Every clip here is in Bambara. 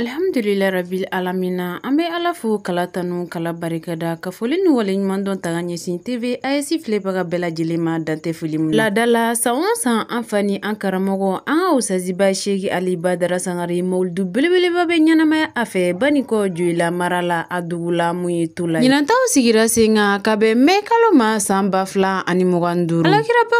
Alhamdulillah rabbil alamina ambe ala fo kala tanu kala barikada ka foli ni wale ɲuman dɔn taga ɲɛsin TV AS filɛbaga bɛɛ lajɛlen ma dante foli mun ladala san o san an fani an karamɔgɔ an ka usaziba Sheikh Ali Badara Sangare mawlidu belebeleba bɛ ɲɛnamaya a fɛ bani kɔ Joyila mara la a dugu la mun ye tu la ɲinantaw sigira sen kan ka bɛn mai kalo ma san 2025 alakiraba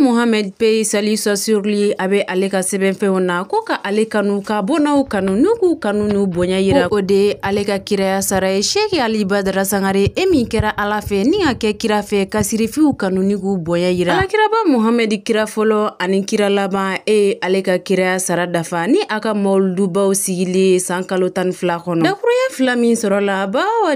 Muhammed paix salut soit sur lui a bɛ ale ka sɛbɛnfɛnw na ko ka ale kanu ka bɔnaw kanu n'u k'u kanu n'u bonya yira o de ale ka kiraya sara ye Sheikh Ali Badara Sangare e min kɛra ala fɛ ni ka kɛ kira fɛ ka sirifiw kanu ni k'u bonya yira alakiraba Muhammed kira fɔlɔ ani kira laban ale ka kiraya sara dafa ni a ka mawludubaw sigili san kalo 12 kɔnɔ dakuruya 2 min sɔrɔla bawa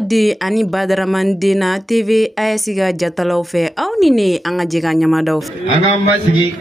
de ani Badaraman den na TV AS ka jatalaw fɛ aw ni ne an ka jɛka ɲamadaw fɛ an k'an basigi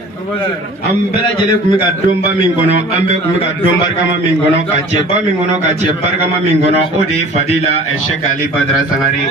an bɛɛ lajɛlen kun bɛ ka donba min kɔnɔ an bɛɛ kun bɛ ka don barikama min kɔnɔ ka cɛba min kɔnɔ ka cɛ barikama min kɔnɔ o de ye fadila Sheikh Ali Badara Sangare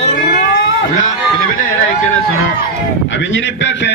ola belebele yɛrɛ ye kɛnɛ sɔrɔ a bɛ ɲini bɛɛ fɛ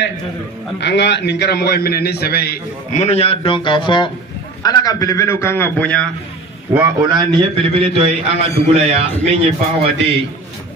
an ka nin karamɔgɔ in minɛ ni sɛbɛ ye minnu y'a dɔn k'a fɔ ala ka belebelew kan ka bonya wa o la nin ye belebele dɔ ye an ka dugu la yan min ye Fahawa den ye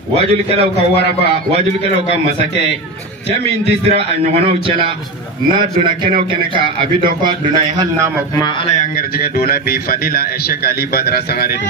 wajulikɛlaw ka waraba wajulikɛlaw ka masakɛ cɛ min disira a ɲɔgɔnnaw cɛla n'a donna kɛnɛw kɛnɛ kan a bɛ dɔ fɔ a donna ye hali n'a ma kuma ala y'an garijɛgɛ don la bi fadila Sheikh Ali Badara Sangare don.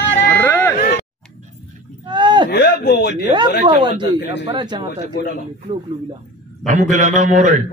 Amukela na more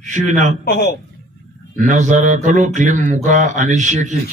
shina nazara kalo klim muka ani sheki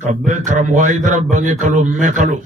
kabbe karamwa idara bange kalo me kalo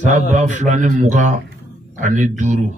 saba fulani muka ani duru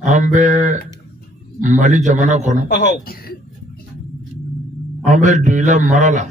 ambe Mali jamana kono ambe Joyila marala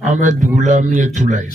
ambe dugula miye tulay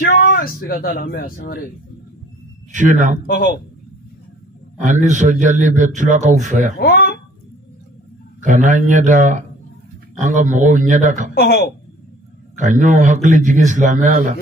shina ani sojali be tulakaw fɛ yan kana ɲɛda an ka mɔgɔw ɲɛda kan ka ɲɔgɔn hakili jigin silamɛya la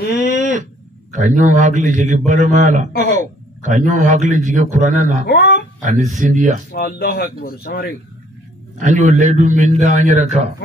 ka ɲɔgɔn hakili jigin balimaya la ka ɲɔgɔn hakili jigin kuranɛ na ani sindiya an y'o layidu min da an yɛrɛ kan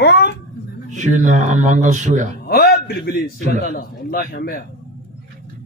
sina an b'an ka so yan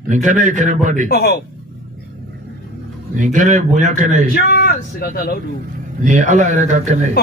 nin kɛnɛ ye kɛnɛba de nin kɛnɛ ye bonya kɛnɛ ye nin ye ala yɛrɛ ka kɛnɛ ye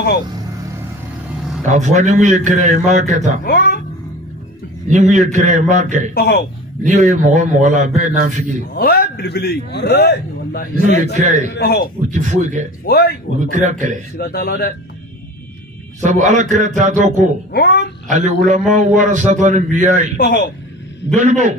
k'a fɔ ni mun ye kɛnɛ ye m'a kɛ tan ni mun ye kɛnɛ ye m'a kɛ ni y'o ye mɔgɔ mɔgɔ la a bɛɛ ye nafiki ye n'u ye kira ye u ti foyi kɛ u bɛ kira kɛlɛ sabu ala kira taatɔ ko ali ulama warasatɔ ni biya ye dɔnnibaw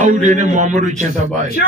aw de ye ne Muhamadu tiɲɛtaba ye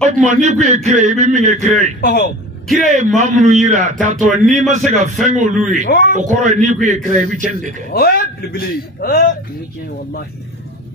o tuma n'i ko ye kira ye i bɛ min kɛ kira ye kira ye maa minnu yira taatɔ n'i ma se ka fɛn kɛ olu ye o kɔrɔ ye n'i ko ye kira ye i bɛ tiɲɛni de kɛ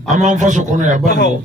an b'an faso kɔnɔ yan balimaw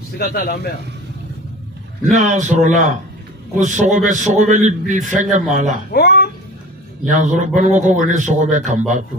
n'a sɔrɔla ko sɔgɔbɛli bi fɛn kɛ maa la ɲansɔrɔ banugɔkɔ ni sɔgɔbɛ kan b'a to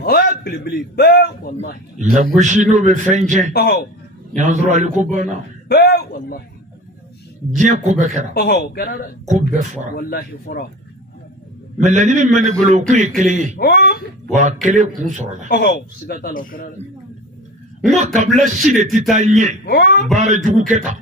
lagosi n'o bɛ fɛn tiɲɛ ɲansɔrɔ ali ko banna diɲɛ ko bɛɛ kɛra ko bɛɛ fɔra mɛ laɲini min bɛ ne bolo o kun ye kelen ye wa kelen kun sɔrɔla n ko kabila si de tɛ taa ɲɛ baara jugu kɛ tan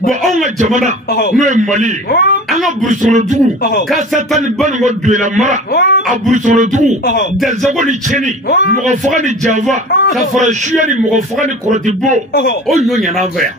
bon anw ka jamana n'o ye Mali ye an ka burusɔnɔdugu k'a sata ni Banikɔ Joyila mara a burusɔnɔdugu Dazago ni Cɛni mɔgɔ faga ni janfa ka fara suya ni mɔgɔ faga ni kɔrɔtibo o ɲɔ ɲana an fɛ yan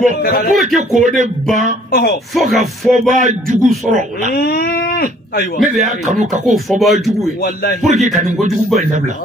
bon pour que k'o de ban fo ka fɔbaa jugu sɔrɔ o la ne de y'a kanu ka k'o fɔbaa jugu ye pour que ka nin kojuguba in dabila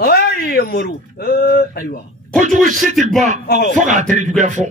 kojugu si tɛ ban fo k'a tɛrɛjuguya fɔ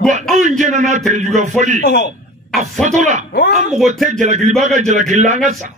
bon anw jɛna n'a tɛrɛjuguya fɔli a fɔtɔla an mɔgɔ tɛ jalakiliba ka jalakili la an ka sa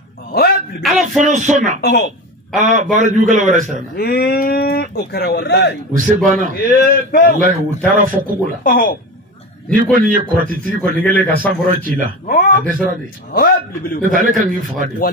ala fana sɔnna baara jugukɛlaw wɛrɛ siranna u se banna walahi u taara fɔ kogo la n'i ko nin ye kɔrɔtitigi kɔni kɛlen ka sanfɔrɔ ci la a dɛsɛra de n'o tɛ ale kan k'i faga de bon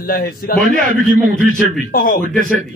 ni a bɛ k'i mankutu cɛ bi o dɛsɛ de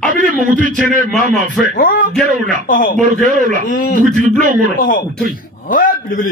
a bɛ ni mankutu cɛnnen maa fɛ gɛrɛw la barokɛyɔrɔw la dugutigi bulonw kɔnɔ u to yen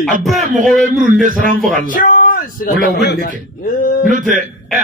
a bɛɛ ye mɔgɔw ye minnu dɛsɛra an fagali la wala wele ke note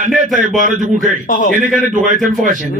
ne tay bara jugu kay yene kan do gay tem fa shen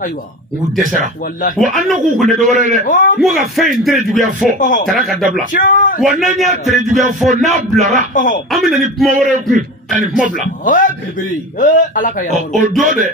aywa u desara wa annaku kunde do wala mo ga fe entre jugu ya fo taraka dabla wa nanya tre jugu ya fo na blara amina ni puma wore ku ani puma bla alaka ya o do de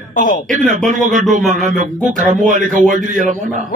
ibna banwa ga do ma ngame ko karamo wale ka wajiri yala mona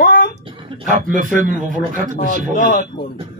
hap me fe mun fo lo kat ko shi fo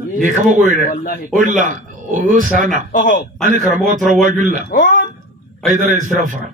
ni kama ko yere olla o sana ani karamo tra wajulla ay dara istrafa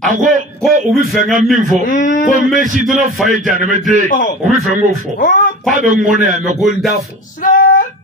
ako ko ubi fenga minfo ko meshi dona fay janebe de ubi fengo fo ko be ngone ya me ko ndafo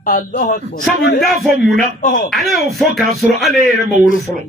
Allah akbar sabu ndafo muna ale o fo ka soro ale yere ma wolo folo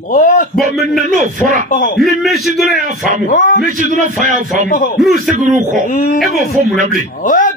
bo men na no fora ni meshi dona ya famu meshi dona fay ya famu nu seguru ko e bo fo muna bli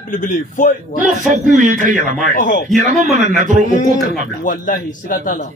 bili foi mo fo ku yi ka yala mai yala ma mana na dro o ko kan abla wallahi sigatala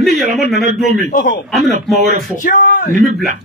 ni yala ma na domi amna puma wore fo ni mi bla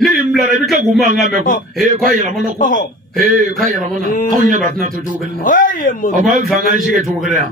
ni mi bla bi ka guma ngame ko ko yala ma na ko ka yala ma na ko nya bat na to jogal no o ma fa ngan shi ke to gele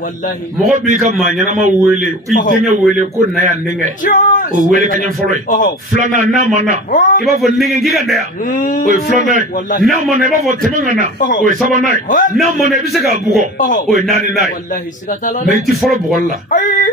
mo bi ka ma nya na ma wele itenge wele ko na ya ndenge o wele ka nya folo flana na mana iba fo ndenge ngiga da o flana na mana iba fo temenga na o sabana na mana bi se ka bugo o nani nai wallahi sigatala me ti folo bolla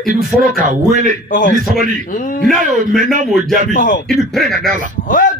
ibi folo ka wele ni sabali na yo mena mo jabi ibi prega dala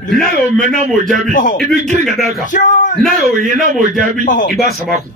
na yo mena mo jabi ibi giringa daka na yo yena mo jabi iba sabaku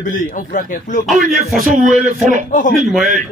bili on fura ke club onye faso wele folo ni nyuma ye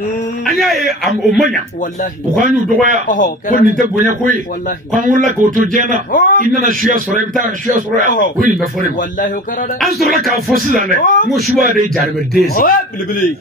anya ye am o manya wallahi o kanyu doya ko ni te bonya ko yi kan wala ko to jena inna na shuya sore bita shuya sore ko ni me fole wallahi o karada an sore ka fosi dane mo shuwa de jarbe desi bili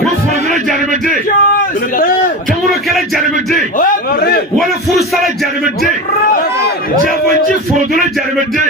mo fodra jarbe de kamuro kala jarbe de wala fursala jarbe de javanji fodra jarbe de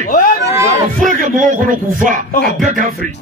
furaka mo ko no kufa abeka afri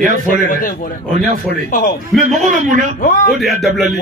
ya fole on ya fole mais mo ko muna o de ya dablali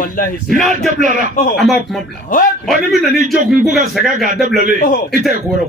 na dablara ama kuma bla oni mina ni jogun ko ga saga ga dablale ita ko ro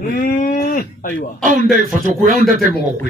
aywa on dai faso ko on date mo ko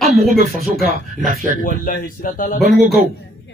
am mo be faso ka lafiya de wallahi sigatala bango ko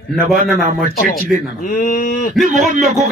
nabana na ma chechile na ni mo me ko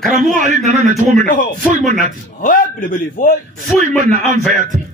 karamo ali nana na tugo mina foi manati bili foi manna an fayati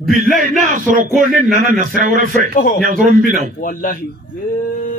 billahi na soro ko ne nana na sira wora fe nya zoro mbina wallahi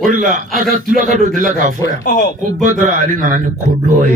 wala aka tulaka do de la ka foya ko badra ali nana ni kodoy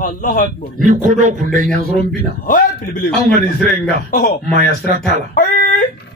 Allah akbar ni kodo kunde nya zoro mbina bili an ga ni srenga ma ya stratala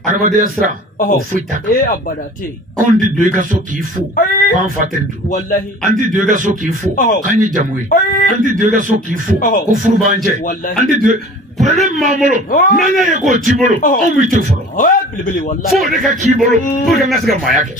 araba de stra o fuita abadate on di do ka so ki fu kan fatendu wallahi andi do ka so ki fu kan yi jamui andi do ka so ki fu ko furu banje andi do problème mamolo nanya ye ko tibolo o mi te folo bili wallahi fo de ka kibolo pour que ngasiga mayake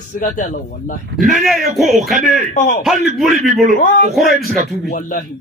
sigatala wallahi nanya ye ko o kade hal ni boli bi bolo o ko ra bi siga tubi wallahi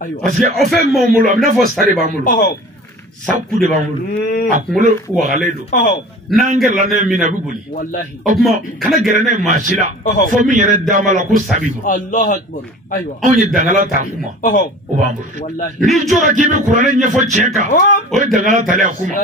aywa parce que on fait mamolo amna fo sare ba mamolo sakku de bamulu akumulo wagale do nanger la ne mina bibuli wallahi okuma kana gerene machila fo mi yere damala ko sabibo Allah akbar aywa on yi dangala ta kuma o bamulu wallahi ni jora kibe qur'an nyefo cheka o dangala tale akuma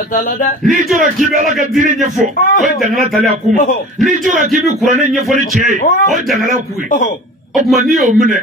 ni jora kibe ala ka dire nyefo o dangala tale akuma ni jora kibe qur'an nyefo ni che o dangala kuyi okuma ni o mine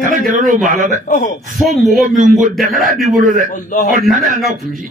kana gerero mala de fo mo mi ngo dangala bi bolo de o nana nga kunji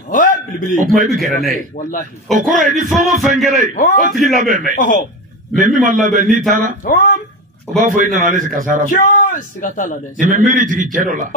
okuma bi gerene wallahi o ko ni fo mo fengere o tigi labe me mi malla be ni tara o ba fo ina na le kasara sigatala de ni me miri tigi chedo la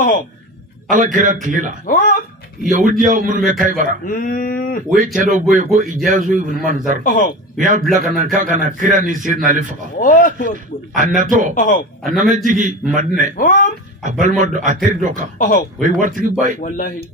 ala kera kila yahudiya mun me kaybara we chedo boy ko ijazu ibn manzar ya blaka nan ka kana kira ni sirna le fa annato annana jigi madne abalma do aterdo ka we wartigi bay wallahi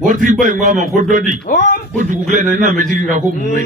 wartigi bay ngama ko dodi ko dugugle na me jigi nga ko muwe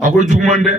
ako jugumande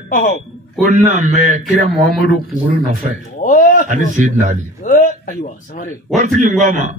ko na me kira muhammadu kungulu na fa ani sidna ali aywa samare wartigi ngama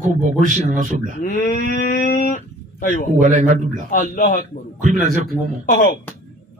ko bogo shi nga sobla aywa wala nga dubla Allah akbar ku ibn ze kungomo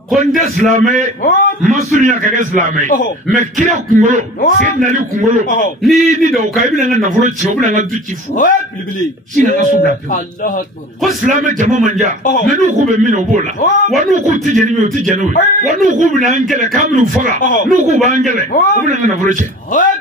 konde islame masunya ka islame me kira kungolo se nali kungolo ni da ka ibina nga nafulo chi obina nga duchifu bilibili sina nga subla Allah akbar ko islame jama manja me nu ku be mino bola wanu ku tijeni mi tijeni wanu ku bina ngele kamlu faga nu ku ba ngele obina nga nafulo chi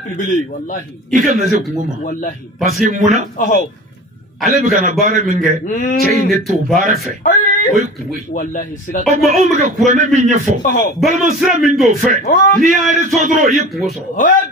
bilibili wallahi ikan na se kungoma wallahi parce que muna ale bi kana bare minge cey ne to bare fe oy kuwi wallahi sigat o ma ka kurane min nyefo balman sira min do fe ni ay so dro yi kungo so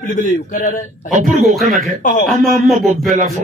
bilibili karare o purgo kana ke ama ma bo bela fo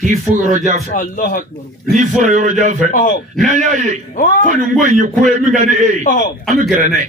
ki fo yoro jafe Allah akbar ni fo yoro jafe na yayi ko ni ngo yi ko mi ngade e ami grane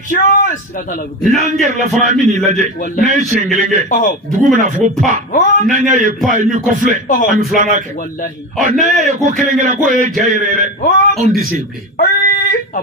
sigat ala nanger la fara mini laje na yi chengelenge dugu na fo pa na yayi pa mi kofle ami flana ke oh na ye ko kelengela ko e jayrere on disciple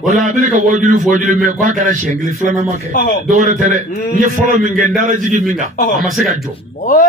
wala bele ka wojulu me ko kala shengli flana make do retere ni folo mi ngendara jigi minga amaseka jo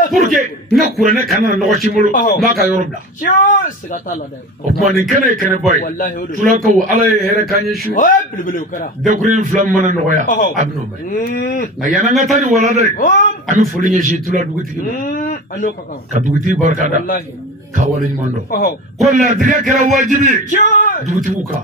pour que na kurane kana no chimulu maka yorobla sigatala de o mani kene boy tula ko ala here kanye shu bilibili kara de kurin flam mana no ya abno me na yana ngata ni wala de ami fulinye shi tula duguti ano ka duguti barkada wallahi kawalin mando ko la diriya kera wajibi duguti uka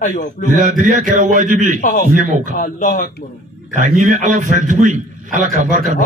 ayo la diriya kera wajibi nyemoka Allah akbar ka nyine ala fa dugui ala ka barka do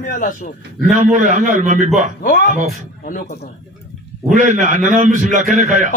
mi ala so namore angal mami ba abafu ano kaka wule na anana bismillah kene kaya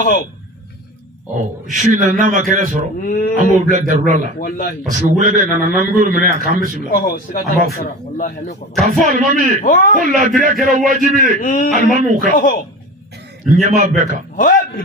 shina nama kene soro amo bla darula wallahi parce que wule de nana namgol mene akam bismillah abafu wallahi ano kaka ka fa mami ko la diriya kera wajibi al mami uka nyama beka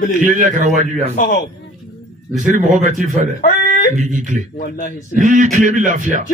ile kera wajibi Allah misiri mo beti fele ngi kle wallahi ni kle bi lafia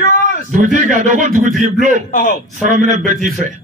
duguti ga dogo duguti blo saramina beti fe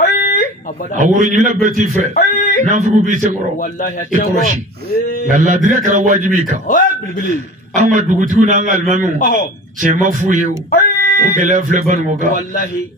awuru nyina beti fe nafugu bi sengoro wallahi ikoroshi yalla dire kara wajibi ka bilibili amma duguti na ngal mamu chema fuyu o gele fle ban mo ga wallahi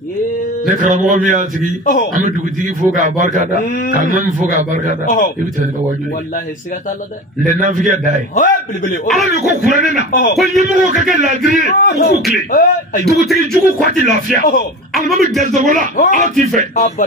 ne kara mo mi atigi amma duguti fo ga barka da kan mam fo ga barka da ibita ka wajibi wallahi sigata la de le nafiga dai bilibili ala ko kurane na ko nyimo ka ke la dire ko kle duguti jugu kwati lafia amma mi desde wala ati fe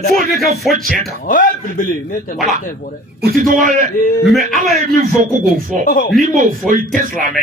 fo ne ka fo cheka bilibili ne te ma te bore uti do wale me ala e mi fo ko go fo ni mo fo Tesla me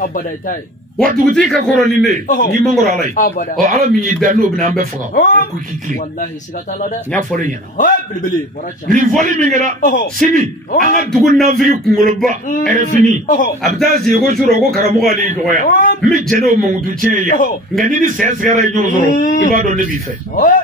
abada tai watu kutika koroni ne ni mangoro alai o ala mi dano bina ambe fuka ku kikli wallahi sigata la de nya fole yana bilibili boracha ni voli mi ngara simi anga dugu na vigi kungolo ba ere fini abdazi ko shuro ko karamo ali do ya mi jeno mongudu cheya ngani ni ses gara nyozoro ibado ne bi fe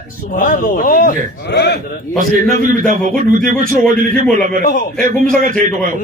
subhanallah parce que na vigi bita fo ko dugu ko shuro wajili ke mo la mere e ko musaka tay do ya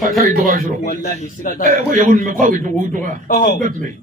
kaka idoga juro wallahi sigata ko yawun me ko idoga betme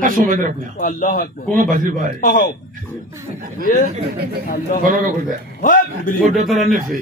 ka so me dara ko Allah akbar ko ngabati bae Allah fanoga ko be ko dotara ne fe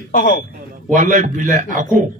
wallahi bila ako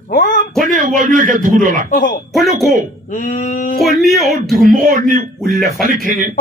ko ne waju ke dugu dola ko ne ko ni o dugu mo ni ulle fali kenye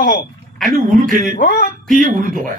ani wulu kenye ki wulu doga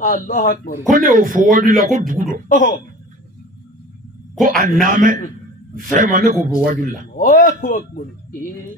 Allah akbar ko ne o fo waju la ko dugu do ko aname vraiment ne ko bo wajulla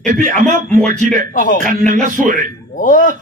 et puis ama mo de kan nanga sore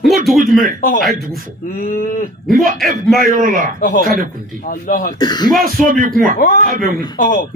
ngo dugu jume ay dugu fo ngo e ma yorola ka de kundi Allah ngo so bi kuma abe ngu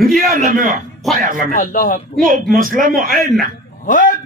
ngi ala mewa kwa ya lame Allah ngo maslamo ayna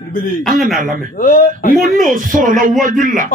bilibili anga na lame ngo no soro la wajulla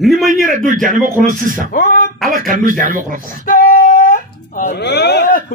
ni ma nyere do jani ko kono sisa ala kan do jani ko kono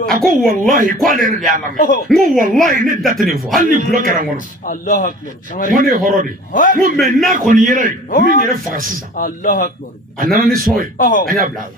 ako wallahi kwa le ya lame ngo wallahi ne datene fo hal ni blokara ngono Allah akbar mo ne horodi mo menna ko ni yere mi yere farasisa Allah akbar anana ni soy anya blala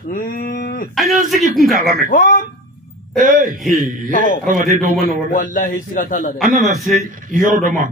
anya sigi kun ka lame ramade do man wala wallahi sigata la de anana se yoro do ma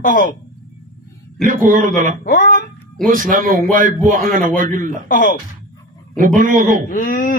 ne ko yoro do la ngo islamu ngwai bo angana wajulla ngo banu ko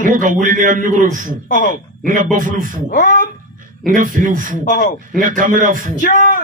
ngo ka wuli ne micro fu nga bafulu fu nga fini fu nga kamera fu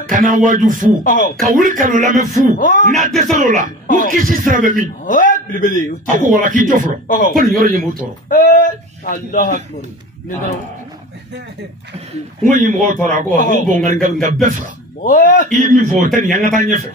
kana waju fu ka wuli kalo lame fu na desoro la mo kishi srabe mi ako wala ki jofro ko ni yoro nyemo toro Allah akbar ne daro Ngo yi mo tora ko ho bonga nga befra I mi fo tan yanga ta nyefe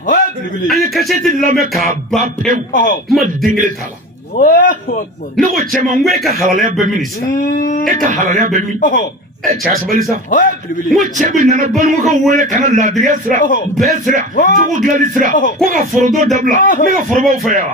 anya kaseti lame ka ba pew ma dingile tala ne ko chema ngwe ka halala be minister e ka halala be mi e cha sabalisa mo chebe nana bango ka wele kana la driasra besra jogo gladisra ko ka forodo dabla ne ka foroba fa ya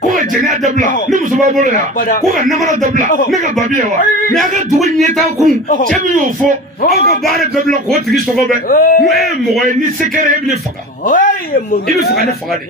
ko ka jenya dabla ne musuba bolo ya ko ka namara dabla ne ka babiya wa ne ka dugu nyeta kun chebe yo fo o ka bare dabla ko tigi sogobe mo e mo ni sekere ibne faka ibi faka ne faka de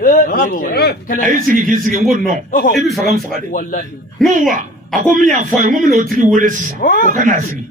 ayi sigi ki sigi ngo no ibi faka m faka de wallahi ngo wa ako mi afo ngo mi no tigi wele sisa ko kana sigi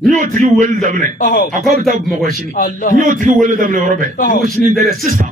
nyo tigi wele dabne ako bita mo shini nyo tigi wele dabne robe ko shini dere sisa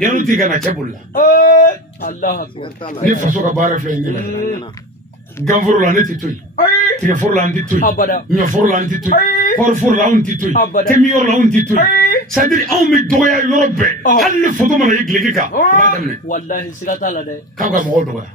yanu tiga na chabulla Allah akbar ni faso ka bare fle ni Gamfur la ne titoy tiga for la nditoy nyo for la nditoy for la nditoy kemi yor la nditoy sadiri aw mi doya yorobe hal ne foto mana yiglegi ka wadamne wallahi sigata la de kaga mo doya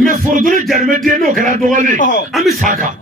me for do le jarme de no kala dogale ami saka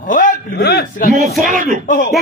mo fala do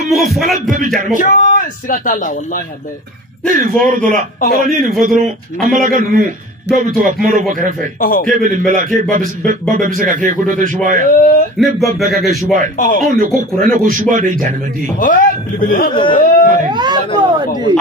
mo fala be jarme ko sigata la wallahi be ni for do la ni for do amala kan nu do bi to apmaro bakara fe ke be mela ke babbe bi se ka ke ko do te shubaya ne babbe ka ke shubaya on ne ko kurane ko shubaya de janme de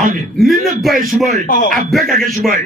amin ni ne bay shubaya abeka ke shubaya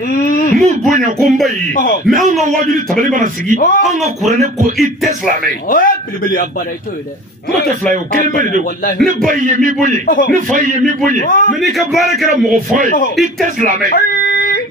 mu bonya ko mbayi me on ga wajuri tabali bana sigi on ga kurane ko itesla me bilibili abara ito de mo te fly o kele mbali de ne bay ye mi boye ne fay ye mi boye me ni ka barakara mo fay itesla me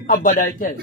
abada ite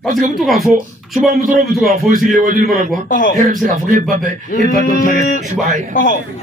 parce que mutu ka fo suba mutu ro mutu ka fo sigi le wajiri mana quoi e se ka fo ke babbe e babbe ka suba ay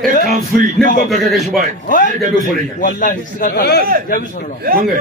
e ka free ne babbe ka suba ay e ga be fo le wallahi sigata ya bi solo mangue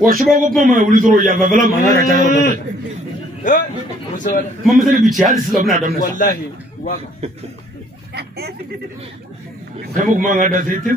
wo suba ko pama wuli toro ya va manga ka ta ko mama sele bi ci hal sila bna dam ne wallahi waga kamu kumanga da sete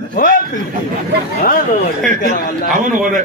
awon wala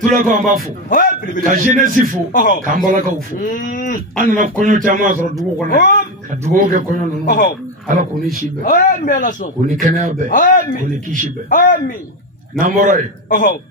tula ko amba fu ka jeunesse fu ka mbala ka fu anna konyo chama so dugo ko na dugo ke konyo no ala ko ni shibe amen la so ko ni kana be ko ni kishibe amen namoray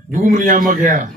dugu mun ya magya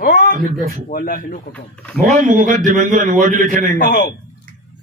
ni befu wallahi no ko mo ka demendura ni wajule kenenga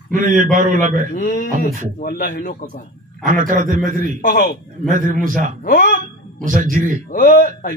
mun ye baro labe amu fu wallahi no ko ana karate maître Musa Musa jiri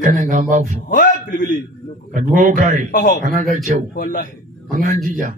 kane ngamba fu bilibili kadwo kai ana ga chew wallahi anga njija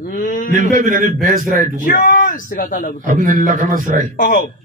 nimbe bina ni best right dugu sigata la abuna ni lakana srai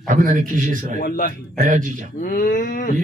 abuna ni kishi srai wallahi aya jija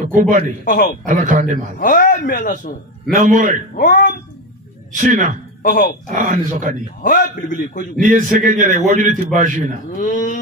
ko bade ala kande mal amen la so na moy shina ni sokadi bilibili ko ni yesegenyere wajuliti bashina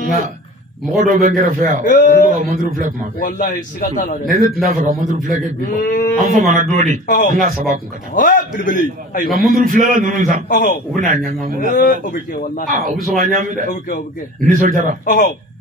na modo bengere fa ko mondru flek ma wallahi sigata la de ne tna fa ko mondru flek bi ko am fa mana doni nga saba ku kata bilbili ay ko mondru flek la non sa ubuna nyanga mo obike wallahi obiso nyami de obike ni so jara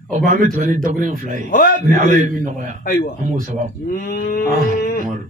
o ba mi to ni dogre fly ni ala mi no ya aywa amu saba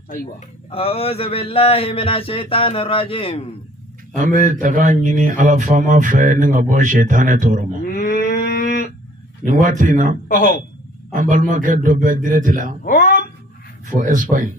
aywa a'udhu billahi minash shaitanir rajim ame taganyini ala fama fe ni ngabo shaitane toroma ni watina ambalma ke do be diretila fo Espagne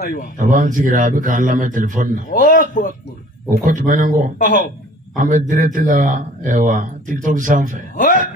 aywa taban sigira be kan la me telephone na o ko to banango ame diretila ewa TikTok sanfe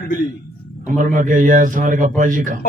bibili ambalma ke ya sare ka pajika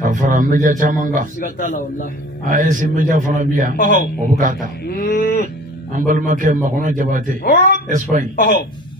ka fara meja chamanga sigatala wallahi ayesi meja fana biya o bukata ambalma ke makono jabate Espagne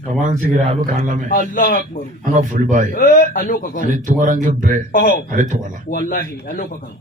kawan sigira abu kan lame Allah akbar anga fuli baye anoka kan ani tungarange be ale tokala wallahi anoka kan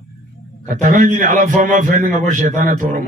katagani ni ala fama feni ngabo shetana toro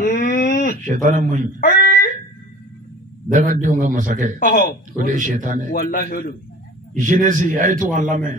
shetana mun daga diunga masake ko de shetane wallahi odo jinesi ay to kan lame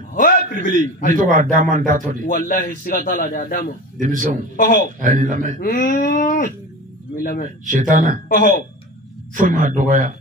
bilbili ay to ka daman datodi wallahi sigata la da dama demison ay ni lame mi lame shetana foi ma dogaya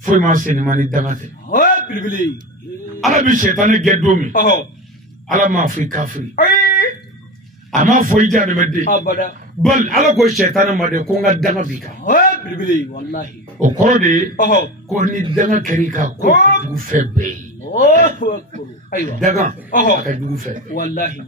foi ma senimani dangate bilbili ala bi shetane gedomi ala ma fi kafri ama foi jani medde abada bal ala ko shetane made ko nga danga bika bilbili wallahi o korode ko ni danga kerika ko du febe aywa daga ka du fe wallahi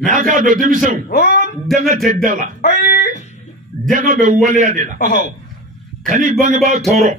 mais aka do demisew danga te dala danga be waleya de la kani bange ba toro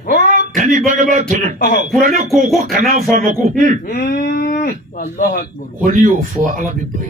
kani bange ba tonyo kurane ko kana fama ko Allahu akbar ko ni yo fo ala bi boy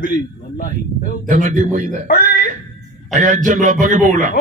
bili wallahi danga de moyina aya jando bange bawla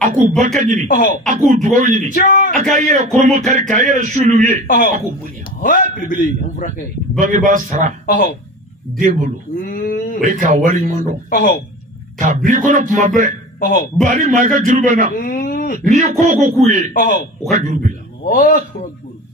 aku barka nyini aku dugo nyini aka yere kromo kari ka yere shuluye aku bunya bili on frake bange ba sara debolo we ka wali mondo ka bi ko no kuma be bari ma ka jurube na ni ko kuye o ka jurube la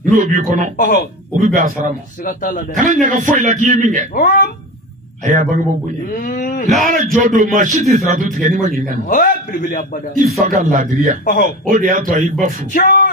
no bi ko no o bi ba sara ma kana nya ka foi la ki minge aya bange bo bunya la ala jodo ma shiti sara to tigani ma nyinga bili abada ifaka ladriya o de ato ayi bafu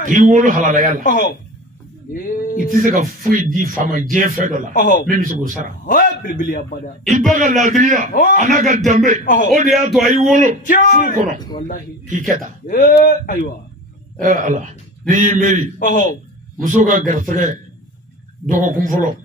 ki wolo halala yalla itise ka foi di fama je fe dola même se go sara bili abada ibaga ladriya anaga dambe o de ato ayi wolo fu kono wallahi ki keta aywa ala ni meri muso ka garsege dogo kum folo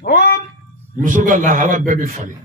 muso ka la hala bebe fali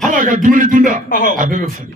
hala ka dumuni dunda a bebe fali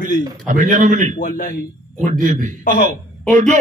bili abe nyamini wallahi ko debe odo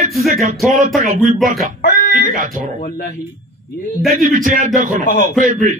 etise ka toro ta ka bu baka ibi ka toro wallahi daji bi cheya da kono ko ebe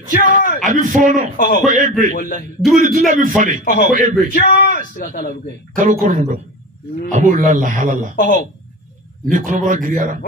abi fono ko ebe dumuni dunda bi fali ko ebe kalo kono do abo la la halala ni kono ba griyara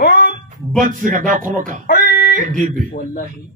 bat se ka da kono ka ko debe wallahi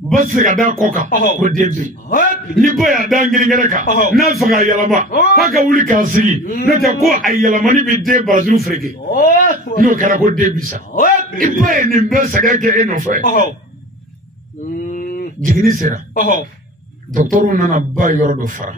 basi ka da koka ko debe ni boya da ngiringere ka na faga yalama ka wuli ka sigi no te ko ay yalama ni bi de bazuru freke no kara ko debi sa iboye ni mbe saga ke eno fe jigini sera docteur nana ba yoro do fara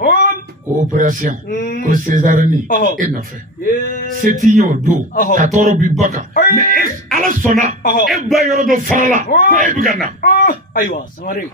ko operation ko césarienne eno fe setinho do 14 bi baka mais ala sona e ba yoro do fara la ko e bigana aywa samare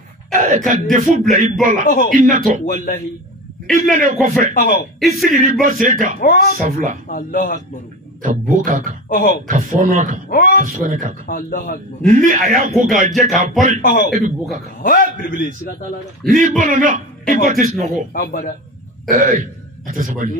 ka defu bla ibola inato wallahi inna ne ko fe isigiri baseka savla Allahu akbar ka boka ka fono ka sone ka Allahu akbar ni aya ko ga je ka pari e bi boka ka bili sigatala ni bonana ipatis noko abada ata sabali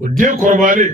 o de korbale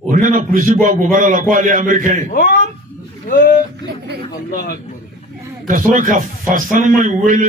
o nana kulisi bo bobara la ko ali americain Allahu akbar kasoro ka fasanu mai wele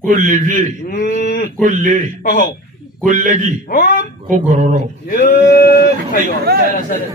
ko levier ko le ko legi ko gororo ayo dara sare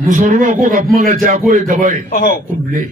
musoro ko ka puma ga cha ko e gabai ko ble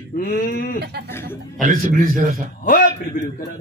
ale siblis dara sa bili kana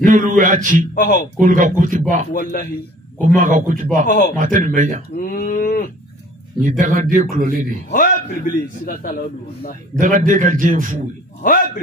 no lu achi ko lu ka kutiba wallahi ko ma ka kutiba maten menya ni daga de klole de bili sigatala wallahi daga de ka jenfu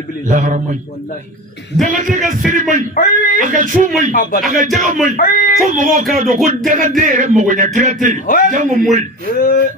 bili la haramai wallahi daga de ka siri mai aka chu mai aka jaga mai fo mo ka do ko daga de mo gonya kreate jango moy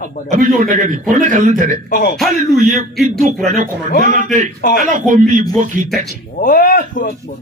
abada abi yo daga di ko ne kan tede hallelujah iddo qur'ane ko daga de ala ko mbi boki tachi Allahu akbar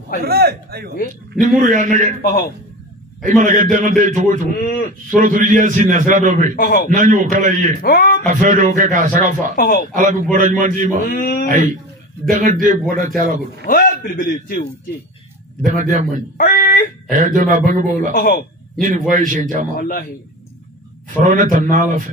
ayo ni muru ya nage ay mana ga daga de jogo jogo suratul yasin nasra do be nanyo kala ye affaire do ka sagafa ala bi boraj mandima ay daga de boda ti ala ko bili te daga de man ay jona bangi bola ni voyage jama wallahi farone tan nala fe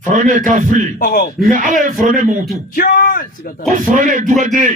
farone kafri nga ala farone montu ko farone duga de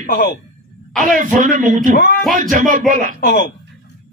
ala farone montu ko jama bala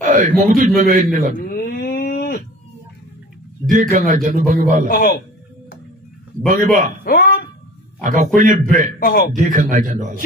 ay montu me ne la de kan ga janu bangi bala bangi ba aka kwenye be de kan ga janu ala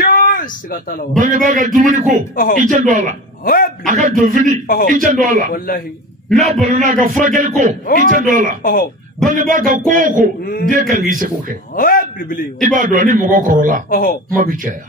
bangi ba ga dumuni ko ijando ala aka dovini ijando ala wallahi na barana ka furakeli ko ijando ala bangi ba ka koko de kan gi se ko ke bili iba do ni mogo korola kuma bi caya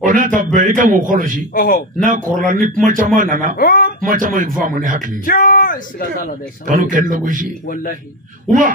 ona ta be ikan go koloshi na korola ni kuma chama nana kuma chama infamu ni hakli sigatala de kanu ken do goshi wallahi wa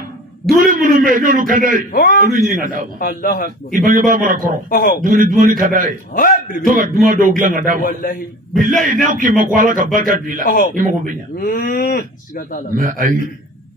duli munu me do kadai olu nyi na dawa Allahu akbar ibange ba mara koro duli kadai bili to ga duma do glanga dawa wallahi billahi na ku makwala ka barka bila imo benya sigatala ma ay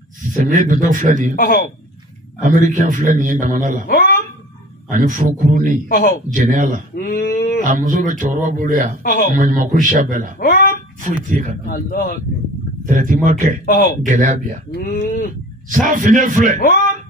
seme do flani américain flani ndamana la ani furukuruni jɛnɛya a muso bɛ cɛkɔrɔba bolo yan maɲuman ko siya bɛɛ la foyi tɛ ka na traitement kɛ gɛlɛya bi yan san fini filɛ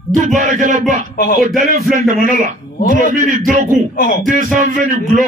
du baarakɛlaba o dalen filɛ jamana la gulɔmi ni dɔrɔku 220 ni gulɔ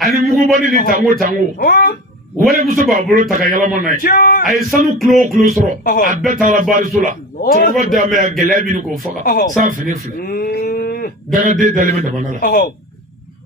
ani mugubani ni tango wale muso b'a bolo ta ka yɛlɛma n'a ye a ye sanu kilo o kilo sɔrɔ a bɛɛ taara baariso la cɛkɔrɔba dan bɛ yan gɛlɛya bi ni k'o faga san fini filɛ dangaden dalen bɛ jamana la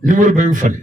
numéro bɛɛ y'u falen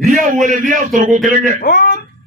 n'i y'a wele n'i y'a sɔrɔ ko kelen kɛ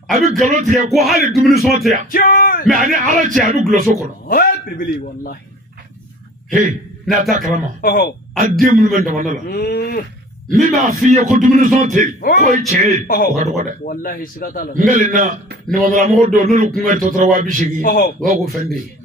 a bɛ nkalon tigɛ ko hali dumuni sɔn tɛ yan mɛ ani ala cɛ a bɛ gulɔso kɔnɔ he n'a t'a kalama an den minnu bɛ jamana la min b'a f'i ye ko dumuni sɔn tɛ yen k'o ye tiɲɛ ye o ka dɔgɔ dɛ n kɛlen na ɲamadalamɔgɔ dɔw n'olu kun ka tɔtɔrɔ 80,000 o b'a ko fɛn de ye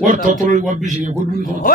wari tɔtɔrɔ 80,000 ko dumuni sɔn tɛ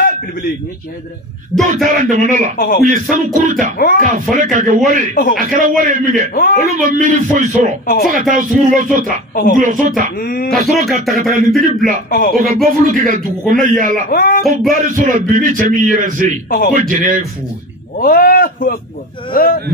dɔw taara jamana la u ye sanu kuru ta k'a falen k'a kɛ wari a kɛra wari ye min kɛ olu ma miiri foyi sɔrɔ fo ka taa sungurubaso ta gulɔso ta ka sɔrɔ ka tagataganitigi bila o ka bafulu kɛ ka dugu kɔnɔ yaala ko baariso la bi ni cɛ min yɛrɛ se yen ko jɛnɛya ye fu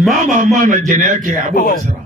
maa na jɛnɛya kɛ a b'o wari sara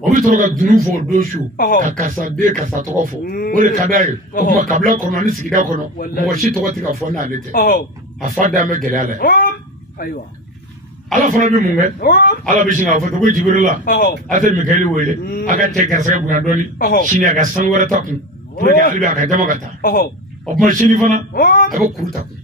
o bɛ sɔrɔ ka dunu fɔ o don su ka karisa den karisa tɔgɔ fɔ o de ka d'a ye o tuma kabila kɔnɔ ni sigida kɔnɔ mɔgɔ si tɔgɔ tɛ ka fɔ n'ale tɛ a fa dan bɛ gɛlɛya la ala fana bɛ mun kɛ ala bɛ sin k'a fɔ ko Jibirila a tɛ Mikaeli wele a ka cɛ garisɛgɛ bonya dɔɔni sini a ka sanu wɛrɛ ta kun pour que ale bɛ a ka jama ka taa o tuma sini fana a bɛ kuru ta kun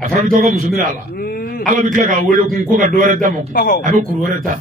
a fana bɛ dɔ ka muso minɛ a la ala bɛ tila k'a wele kun ko ka dɔ wɛrɛ d'a ma kun a bɛ kuru wɛrɛ ta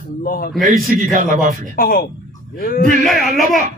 nka i sigi k'a laban filɛ bilayi a laban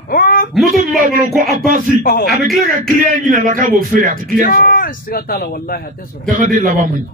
moto min b'a bolo ko Apasi a bɛ tila ka kiliyan ɲini a la k'a b'o feere a tɛ kiliyan sɔrɔ dangaden laban man ɲi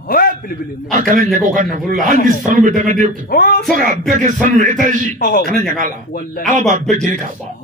a kana ɲaga o ka nafolo la hali ni sanu bɛ dangaden kun fo k'a bɛɛ kɛ sanu ye étage kana ɲaga a la ala b'a bɛɛ jeni k'a ban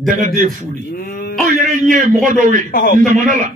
dangaden fu de anw yɛrɛ ɲɛ mɔgɔ dɔw ye ndamana la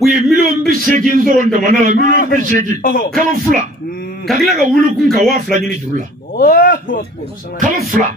u ye 8,800,000 sɔrɔ ndamana la 8,800,000 kalo fila ka tila ka wuli kun ka 2,000 ɲini juru la kalo fila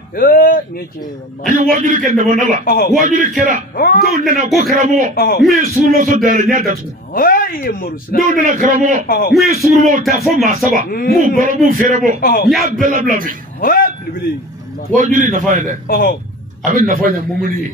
an ye wajuli kɛ ndamana la wajuli kɛra dɔw nana ko karamɔgɔ mun ye sungurubaso dayɛlɛ n y'a datugu dɔw nana karamɔgɔ mun ye sungurubaw ta fɔ maa 7 m'u balo m'u feere bɔ n y'a bɛɛ labila bi wajuli nafa ye dɛ a bɛ nafa ɲɛ mumuni ye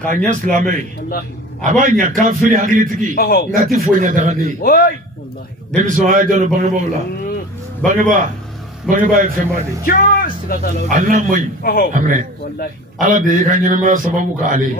k'a ɲɛ silamɛ ye a b'a ɲɛ kafiri hakilitigi nka a tɛ foyi ɲɛ dagaden ye denmisɛnw a y'a janto bangebaaw la bangebaa ye fɛnba de ye a n'a ma ɲi a minɛ ala de y'i ka ɲɛnamaya sababu ka ale ye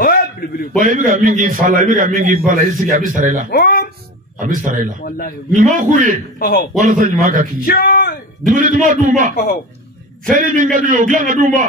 wa i bɛ ka min k'i fa la i bɛ ka min k'i ba la i sigi a bɛ sara i la a bɛ sara i la ɲuman k'u ye walasa ɲuman ka k'i ye dumuni duman d'u ma fɛn min ka d'u ye o dilan ka d'u ma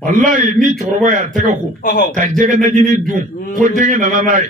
wallahi ni cɛkɔrɔba y'a tɛgɛ ko ka jɛgɛ najini dun ko denkɛ nana n'a ye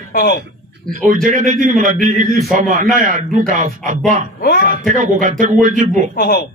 o jɛgɛ najini mana di i fa ma n'a y'a dun k'a ban k'a tɛgɛ ko ka tɛgɛ waji bɔ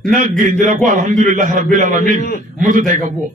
n'a girindira ko alhamdulilahi rabbil alamin moto ta i ka bɔ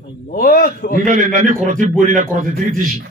nkalen na ni kɔrɔti boli la kɔrɔtitigi tɛ si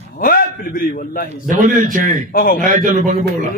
dabali ye tiɲɛ ye a y'a janto bangebaaw la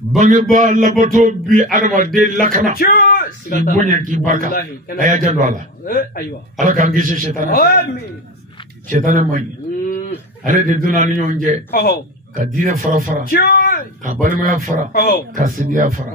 bangebaa labato bi adamaden lakana k'i bonya k'i barika a y'a janto a la ala k'an kisi sitana man ɲi ale de donna ni ɲɔgɔn cɛ ka diinɛ fara ka balimaya fara ka sindiya fara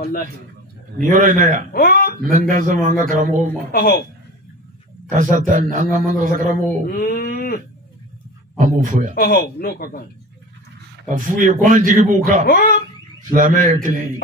nin yɔrɔ in na yan n bɛ n gansama an ka karamɔgɔw ma kasa ta an ka madrasa karamɔgɔw an b'o fɔ yan ka f'u ye ko an jigi b'u kan silamɛ ye kelen ye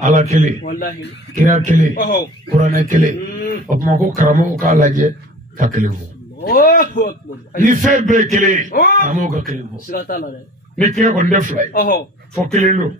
ala kelen kira kelen kuranɛ kelen o tuma ko karamɔgɔw k'a lajɛ ka kelen fɔ ni fɛn bɛɛ ye kelen ye karamɔgɔw ka kelen fɔ ni kira kɔni tɛ fila ye fɔ kelen don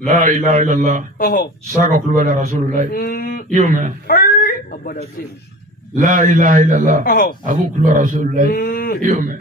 la ilaha illallah saka kulubali rasulullah i y'o mɛn la ilaha illallah abu kulubali rasulullah i y'o mɛn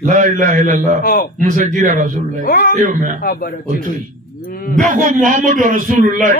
la ilaha illallah musa jira rasulullah i y'o mɛn o to yen bɛɛ ko muhamadu rasulullah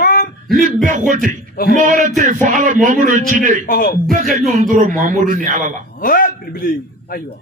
ni bɛɛ ko ten maa wɛrɛ tɛ yen fɔ ala muhamadu ye ciden ye bɛɛ ka ɲɔgɔn dɔrɔn muhamadu ni ala la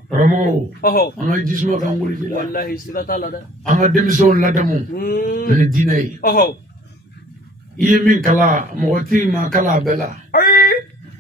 karamɔgɔw an ka jisuma k'an wuli ji la an ka denmisɛnw ladamu ni diinɛ ye i ye min kala mɔgɔ t'i ma kala a bɛɛ la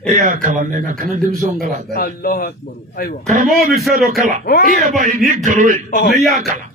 يا كلام كان دمسون كلا الله أكبر أيوة كلامه بفيدو كلا إيه باي نيجروي نيا كلا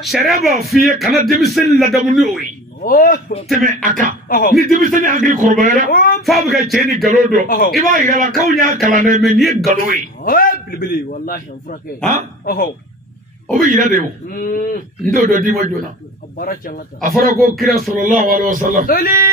شرابا فيه كان دمسون لدمنوي تمي أكا ندمسون أغري كربايرا فابغا تشيني غلودو إبا يلا كونيا كلا نمي نيجروي بلي والله أفرك ها أبي يناديو ندو ديما جونا أفرقو كرا صلى الله عليه وسلم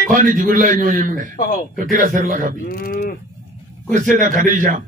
كان جبريل ينوني منه كرا سر لكابي كسيدا خديجة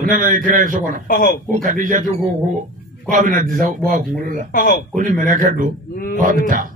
ونانا كرا يسوكنا كو خديجة كو أبنا ديسا بوا كمولولا كوني ملاكا دو كو أبتا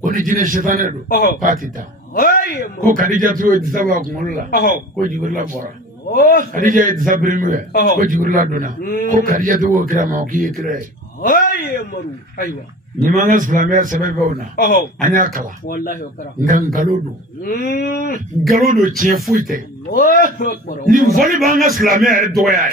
كوني جيني الشيطان دو كو أتتا كو خديجة تو ديسا بوا كمولولا كو جبريل بورا خديجة ديسا بريموه كو جبريل دونا كو خديجة تو كرا ماوكي كرا أيوة نيمانغ سلامية سببونا أنا كلا والله وكرا نعم غلودو تشيفويته نيفولي بانغ سلامية دويا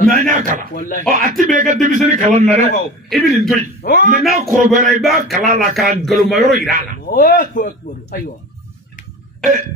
ما أنا كلا أتبع كدبيسني كلا نرى إبن توي منا كروبرا إبا كلا لا كان غلو ما يرو يرالا أكبر أيوة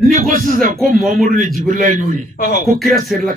نيكوسيزا كم محمد نجيبرلا ينوي كو كرا سيرلا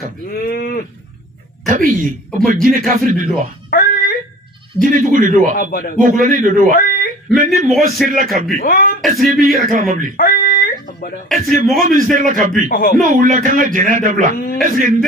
كبي ما جيني كافر بدوا جيني جوكو دوا وكلاني دوا مني مغو سيرلا كبي اسكي بي يرا كلام مبلي اسكي مغو من سيرلا كبي نو ولا كان جنا دبلا اسكي ند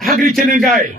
حقري تشنغاي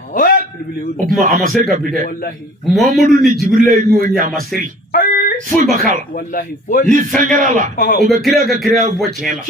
وما امسير كبي ده محمد نجيبرلا ينوي امسير فوي بكالا والله فوي ni fengera la o be kira ka kira bo chela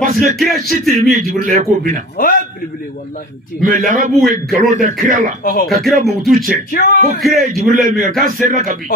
parce que kira chiti mi jibril ko bina wallahi mais l'arabu we galo da kira la ka kira mo tu che ko kira jibril mi ka serra ka bi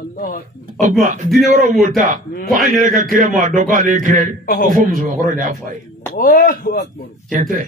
Allah abba dine woro wota ko anyere ka kira ma do ko ale kira ko fo muso ko ro ya fay akbar chente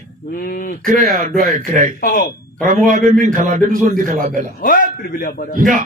kira ya do ay kira karamo abe min kala de zon di kala bela nga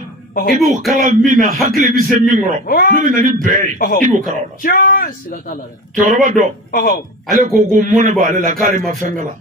ibu kala mina hakle bi se mingro mi na ni be ibu kala choroba do ale ko go mone ba ale la kale ma fengala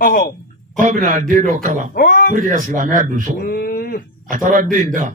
ko bina de do kala pour que islamia do so atara de nda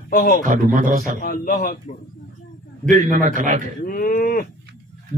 ka do madrasa Allah akbar de nana kala ke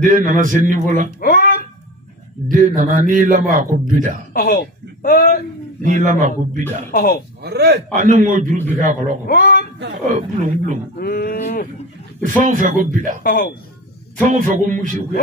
de nana se niveau la de nana ni lama ko bida ni lama ko bida anu ngo juru bi ka ko blum blum fon fe ko bida fon fe ko mushriku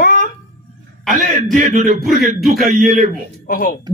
ale de do de pour que duka yelebo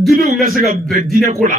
dudu nga se ka bedine ko la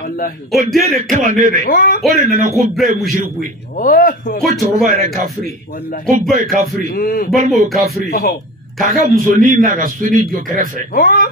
o de kala ne de o de nana ko be mushriku ko chorba era kafiri ko be kafiri balmo kafiri kaka musoni na ga suni jo kerefe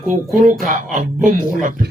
ko koro ka abomo la pe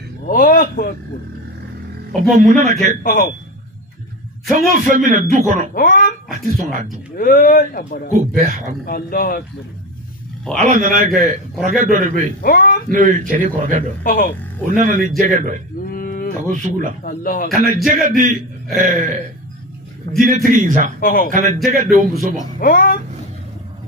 obo munana ke fango famina du kono ati son adu ko be haram Allah akbar o ala nana ke korage do de be no keri korage do o nana ni jege do ka ko sugula kana jege di dine trinza kana jege do musoma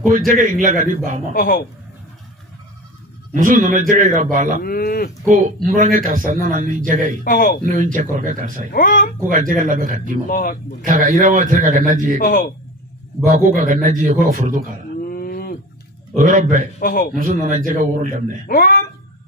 ko jege ingla ga di bama muso nana jege ira bala ko murange karsa nana ni jege no nche korage karsa ko ga jege labe ka dima kaga ira wa tere kaga naji ba ko kaga naji ko furdu kala Europe muso nana jege woro lemne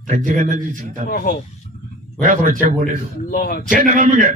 ka jege naji sita wa ko che bole do che nana minge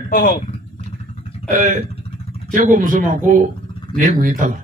che ko muso ma ko ne mu itala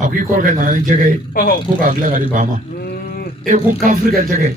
akui korga nana ni jege ko ka gla ga di bama e ko kafir ka jage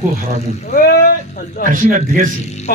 ko haramun kashinga digesi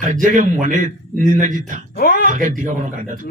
ka jage mone ni najita ka diga kono ka datu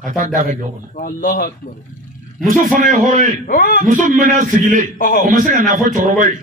kata daga jogo Allah akbar muso fana e hore muso mena sigile o masaka na fo chorobai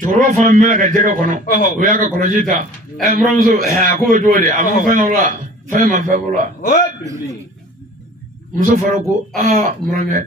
choroba fana mena ka jage kono o ya ka kono jita e mramso ko be dole amma fana wala fana ma fa wala muso fana ko murame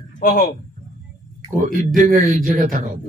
ko idenge jega takab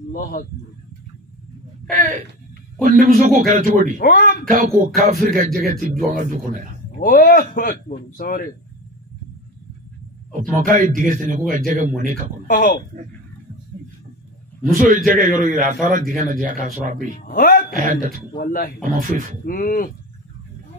Allah akbar ko ndemso ko kala togodi ka ko kafir ka jega ti donga du kono akbar sorry o makai digeste ne ko ka jega mone ka kono muso jega yoro ira tara digana jega ka surabi ayandatu wallahi ama fuifu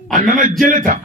anana jeleta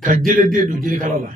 ka jele de do jele kala la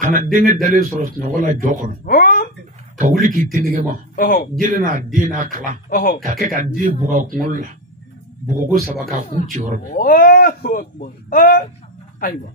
kana denge dale soros ne wala jokono ka wuli k'i tenege ma jele n'a den n'a kalan ka kɛ ka den buga kunkolo la bugogo 3 k'a kun ci yɔrɔ bɛɛ ayiwa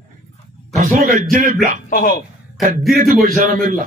ka sɔrɔ ka jele bila ka direct bɔ gendarmerie la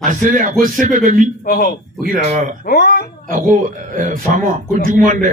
a selen a ko sɛbɛ bɛ min o yirala la a ko faama ko juguman dɛ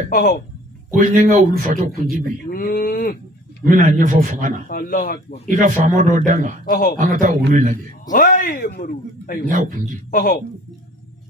ko n ye n ka wulu fatɔ kunji bi n bɛna ɲɛfɔ fanga na i ka faama dɔ dan kan an ka taa wulu in lajɛ n y'a kunji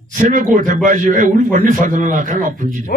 sɛbɛ k'o tɛ baasi ye wulu kɔni fatɔla la a kan ka kunji de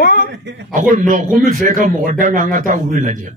a ko non ko n bɛ fɛ e ka mɔgɔ dan kan an ka taa wulu in lajɛ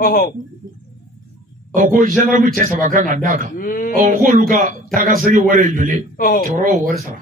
ko gendarme cɛ 3 kan ka d'a kan k'olu ka taa ka segin wari ye joli cɛkɔrɔba y'o wari sara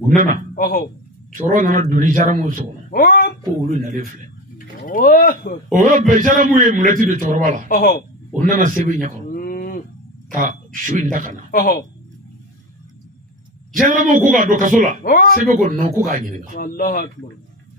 u nana cɛkɔrɔba nana don ni gendarme so kɔnɔ ko wulu nalen filɛ o yɔrɔ bɛɛ gendarme ye mulɛti don cɛkɔrɔba la o nana sɛbɛn ɲɛkɔrɔ ka su in da ka na gendarme ko k'a don kaso la sɛbɛn ko non ko k'a ɲininka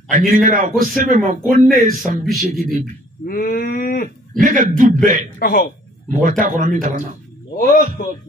a ɲininkara ko sɛbɛn ma ko ne ye san 80 de bi ne ka du bɛɛ mɔgɔ t'a kɔnɔ min kalan na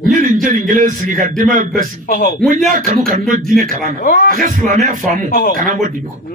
n ye nin jɛ nin kelen sigi ka denbaya bɛɛ sigi n ko n y'a kanu ka n dɔ diinɛ kalan na a ka silamɛya faamu kana bɔ dibi kɔnɔ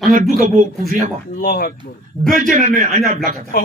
an ka du ka bɔ kunfiya ma bɛɛ jɛ nanen an y'a bila ka taa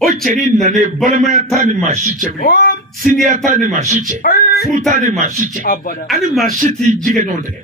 o cɛnin nanen balimaya t'a ni maa si cɛ bilen siniya t'a ni maa si cɛ furu t'a ni maa si cɛ ani maa si t'i jɛgɛ ɲɔgɔn tigɛ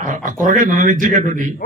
a kɔrɔkɛ nana ni jɛgɛ dɔ de ye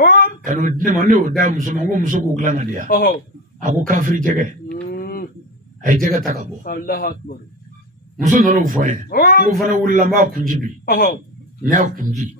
ka n'o di ne ma ne y'o da muso ma n ko muso k'o dilan ka di yan a ko kafiri jɛgɛ a ye jɛgɛ ta ka bɔ muso nana o fɔ n ye n ko fana wulila n b'a kunji bi n y'a kunji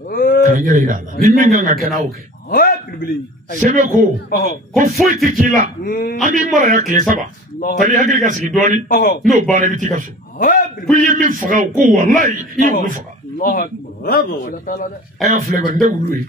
ka n yɛrɛ yira a la ni min kan ka kɛ n'a y'o kɛ sɛbɛ ko foyi tɛ k'i la an b'i mara yan tile 3 tani hakili ka sigi dɔɔni n'o banna i bɛ t'i ka so ko i ye min faga o ko walayi i ye wulu faga a y'a filɛ bɛ n tɛ wulu ye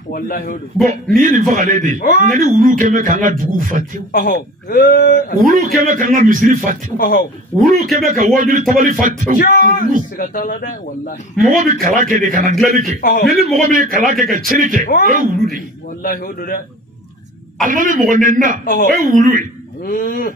bɔn nin ye nin fagalen de ye nka ni wulu kɛmɛ k'an ka duguw fa tewu wulu kɛmɛ k'an ka misiri fa tewu wulu kɛmɛ ka wajuli tabali fa tewu mɔgɔ bɛ kalan kɛ de ka na dilanni kɛ mais ni mɔgɔ min ye kalan kɛ ka tiɲɛni kɛ o ye wulu de ye alimami mɔgɔ nɛnina o ye wulu ye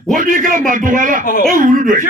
wajulikɛla maa dɔgɔyala o ye wulu dɔ ye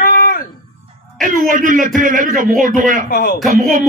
e bɛ wajuli la télé la e bɛ ka mɔgɔw dɔgɔya ka mɔgɔw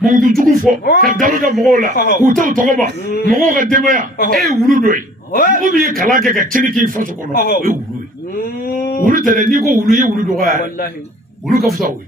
mankutu jugu fɔ ka nkalon da mɔgɔw la k'u t'u tɔgɔ ma mɔgɔw ka denbaya e ye wulu dɔ ye mɔgɔ min ye kalan kɛ ka tiɲɛni k'i faso kɔnɔ o ye wulu ye wulu tɛ dɛ n'i ko wulu i ye wulu dɔgɔya wulu ka fisa o ye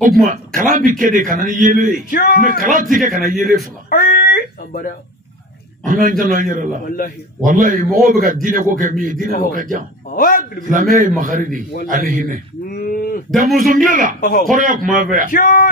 o tuma kalan bɛ kɛ de ka na ni yeelen ye mais kalan tɛ kɛ ka na yeelen faga an k'an janto an yɛrɛ la walayi mɔgɔw bɛ ka diinɛ ko kɛ min ye diinɛ ko ka jan silamɛya ye makari de ye ani hinɛ damuso tile la hɔrɔnya tun b'an fɛ yan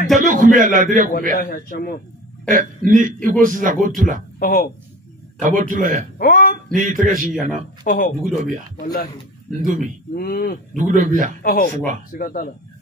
danbe tun bɛ yan laadiriya tun bɛ yan ni i ko sisan ko tula ka bɔ tula yan n'i y'i tɛgɛ sin yanna dugu dɔ bɛ yan ndomi dugu dɔ bɛ yan fuga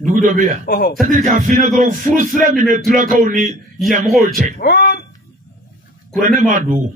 dugu dɔ bɛ yan c'est à dire k'a f'i ɲɛna dɔrɔn furu sira min bɛ tulakaw ni yanmɔgɔw cɛ kuranɛ m'a don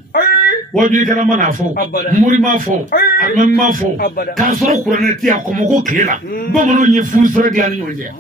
wajulikɛla ma n'a fɔ mori m'a fɔ alimami m'a fɔ k'a sɔrɔ kuranɛ tɛ yan kɔmɔ ko tile la bamananw ye furu sira dilan ni ɲɔgɔn cɛ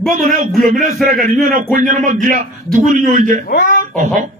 bamanan gulɔminɛ sera ka nin ɲɔgɔn na ko ɲɛnama dilan dugu ni ɲɔgɔn cɛ ɔhɔ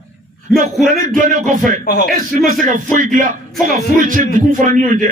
mais kuranɛ dɔnnen kɔfɛ e si ma se ka foyi dilan fo ka furu cɛ dugu fana ni ɲɔgɔn cɛ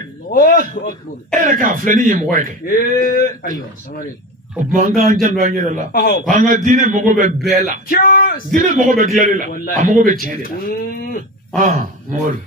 e yɛrɛ k'a filɛ ni ɲɛmɔgɔ ye kɛ o tuma an k'an janto an yɛrɛ la k'an ka diinɛ mago bɛ bɛɛ la diinɛ mago bɛ dilanni la a mago bɛ tiɲɛ de la Mamadu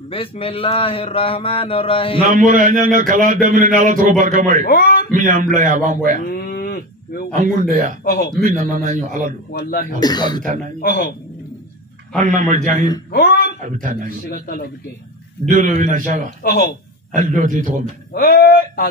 bismillahirrahmanirrahim n'an bɔra yan an y'an ka kalan daminɛ ni Ala tɔgɔ barikama ye min y'an bila yan a b'an bɔ yan an kun tɛ yan min nana n'an ye Ala don a ko k'a bɛ taa n'an ye hali n'a ma diya an ye a bɛ taa n'an ye don dɔ bɛ na Saka hali dɔw tɛ tɔgɔ mɛn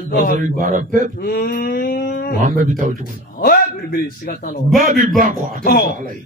dɔw tɛ baara pepu wa an bɛɛ bɛ taa o cogo la ba bɛ ban kɔ a t'o sɔrɔ Ala ye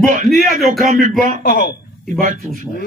bɔn n'i y'a dɔn k'an bɛ ban i b'a cun sumaya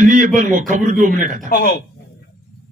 n'i ye banikɔ kaburu dɔw minɛ ka taa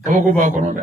kabako b'a kɔnɔ dɛ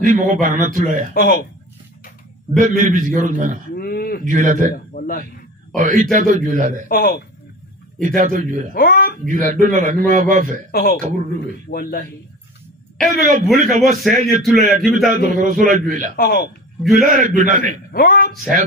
ni mɔgɔ banana tula yan bɛɛ miiri bɛ jigin yɔrɔ jumɛn na Joyila tɛ i t'aatɔ Joyila dɛ i t'aatɔ Joyila don dɔ la ni ma b'a fɛ kaburu dɔ bɛ yen e bɛ ka boli ka bɔ saya ɲɛ tula yan k'i bɛ taa dɔgɔtɔrɔso la Joyila Joyila yɛrɛ donna dɛ saya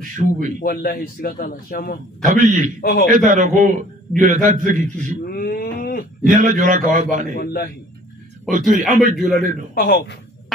su bɛ yen kabi yen e t'a dɔn ko Joyila ta tɛ se k'i kisi ni Ala jɔra kaba bannen o to yen an bɛ Joyila de dɔn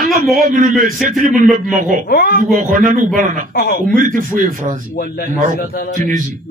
anga mogo minnu be setigi minnu be Bamako dugu kɔnɔna n'u banana o mérite foyi ye France Maroc Tunisie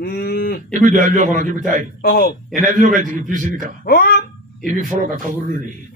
i bi don avion kɔnɔ k'i bi taa ye en avion ka jigin piscine kan i bi fɔlɔ ka kaburu de ye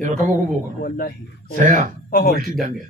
yɔrɔ kabako b'o kɔnɔ saya boliti dankɛ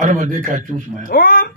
adamaden ka cun sumaya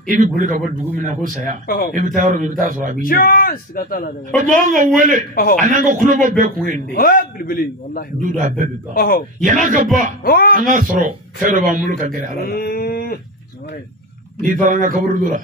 i bi boli ka bɔ dugu min na ko saya i bi taa yɔrɔ min i bi taa sɔrɔ a b'i ye o tuma an ka wele a n'an ka kulobɔ bɛɛ kun ye nin de ye du dɔ a bɛɛ bi ban yan'a ka ban an ka sɔrɔ fɛn dɔ b'an bolo ka gɛrɛ Ala la n'i taara an ka kaburu dɔ la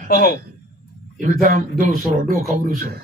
i bi taa dɔw sɔrɔ dɔw kaburu sɔrɔ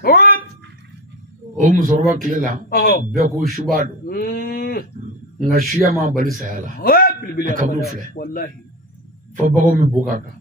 o musokɔrɔba tile la bɛɛ ko suba don nka suya ma bali saya la a kaburu filɛ fo baganw mi bɔ k'a kan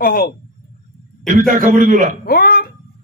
i bi taa kaburu dɔ la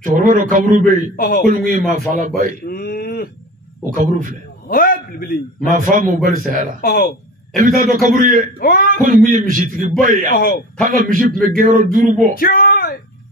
cɛkɔrɔba dɔ kaburu bɛ yen ko nin kun ye maafalaba ye o kaburu filɛ maafa m'o bali saya la i bi taa dɔ kaburu ye ko nin kun ye misitigiba ye k'a ka misi tun bɛ gɛnyɔrɔ 5 bɔ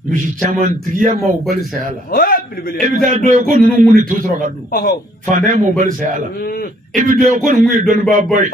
misi caman tigiya m'o bali saya la i bi taa dɔ ye ko ninnu kun ni to sɔrɔ ka dun fantanya m'o bali saya la i bi dɔ ye ko nin kun ye dɔnnibaaba ye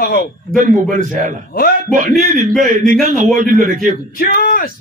dɔnni m'o bali saya la bon n'i ye nin bɛɛ ye nin kan ka wajibi dɔ de k'e kun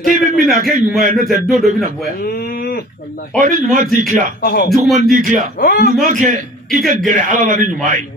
k'i bɛ min na a kɛ ɲuman ye n'o tɛ don dɔ bɛ na bɔ yan ni ɲuman t'i tila juguman t'i tila ɲuman kɛ i ka gɛrɛ Ala la ni ɲuman ye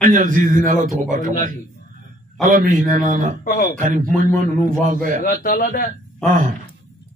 an y'an sinsin Ala tɔgɔ barika Ala min hinɛna an na ka nin kuma ɲuman ninnu fɔ an fɛ yan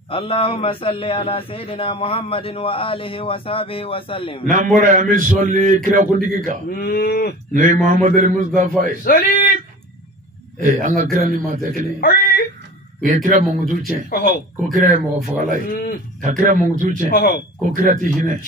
اللهم صل على سيدنا محمد وآله وصحبه وسلم نمبر أمي صلي كرا كنديكا نبي محمد المصطفى صلي أنا كرا نما تكلي ويا كرا مونغتوچه كو كرا مغفغلاي كرا مونغتوچه كو كرا تيهنه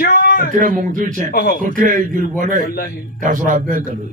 كرا مونغتوچه كو كرا يجربوناي كاسرا بيكالو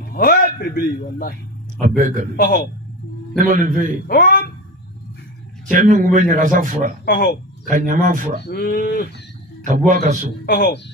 بربلي والله أبيكالو نما نفي cɛmi kun bɛ ɲagasa fura ka ɲama fura ka bɔ a ka so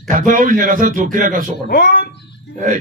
ka taa o ɲagasa to kira ka so kɔnɔ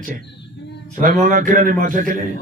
cɛ silamɛ an ka kira ni maa tɛ kelen ye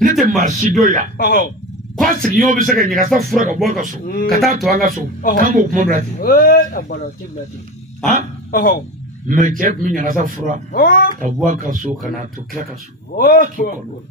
ne tɛ maa si dɔ yan ko a sigiɲɔgɔn bɛ se ka ɲagasa fura ka bɔ a ka so ka taa to an ka so k'an b'o kuma bila ten mɛ cɛ kun bɛ ɲagasa fura ka bɔ a ka so ka n'a to kira ka so k'i kɔnɔ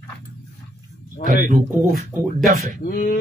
ka don kogo da fɛ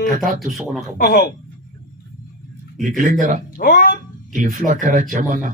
ka taa to so kɔnɔ ka bɔ tile kelen kɛra tile fila kɛra cɛman na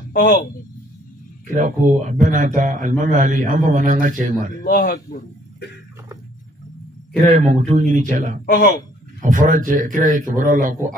kira ko a bɛɛ n'a ta alimami Ali an famana an ka cɛ ma dɛ kira ye mankutu ɲini cɛ la a fɔra cɛ kira ye kibaruya la ko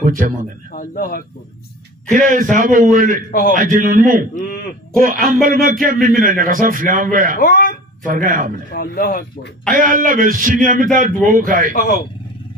ko cɛ man kɛnɛ kira ye sahabaw wele a jɛɲɔgɔnɲumanw ko an balimakɛ min bɛna ɲagasa fili an fɛ yan farigan y'a minɛ a y'a labɛn sini an bɛ taa dugawu k'a ye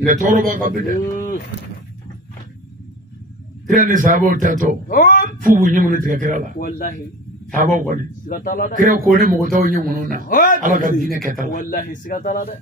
nka tɔɔrɔ b'a ka bi dɛ kira ni sahabaw tatɔ f'u b'u ɲɛŋunu tigɛ kira la sahabaw kɔni kira ko ne mago t'aw ɲɛŋunu na Ala ka diinɛ kɛta la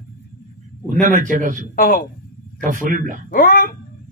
u nana cɛ ka so ka foli bila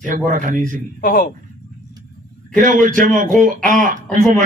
cɛ bɔra ka n'i sigi kira ko cɛ ma ko n fama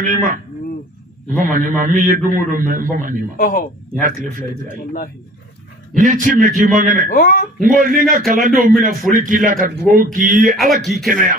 n'i ma min ye don o don mɛ n fama n'i ma n y'a tile fila ye dira ye n ye ci mɛn k'i man kɛnɛ n ko ni n ka kalandenw bɛna foli k'i la ka dugawu k'i ye Ala k'i kɛnɛya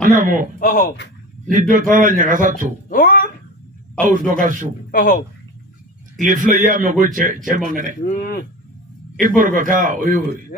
an karamɔgɔ ni dɔ taara ɲagasa to aw dɔ ka so tile fila i y'a mɛn ko cɛ man kɛnɛ i bɔra ka o ye o ye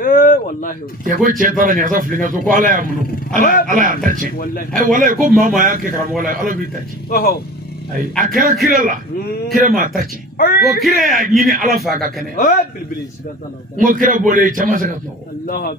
cɛ ko cɛ taara ɲagasa fili ka so ko Ala y'a munugu Ala y'a ta tiɲɛ walayi ko maa maa y'a kɛ karamɔgɔ la Ala b'i ta tiɲɛ ayi a kɛra kira la kira m'a ta tiɲɛ ko kira y'a ɲini Ala fɛ a ka kɛnɛya n ko kira bɔlen caman se ka sunɔgɔ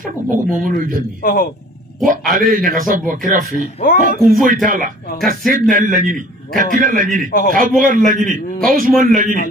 kira ko Mamadu ye jɔn ye ko ale ye ɲagasa bɔ kira fɛ yen ko kun foyi t'a la ka Seydina Ali laɲini ka kira laɲini ka Abubakar laɲini ka Usumani laɲini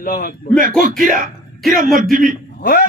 mɛ ko kira ma dimi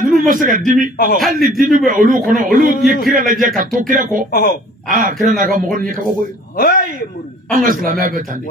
minnu ma se ka dimi hali ni dimi bɛ olu kɔnɔ olu ye kira lajɛ ka to kira kɔ kira n'a ka mɔgɔ nin ye kabako ye an ka silamɛya bɛ tan de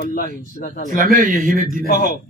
silamɛya ye hinɛ diinɛ de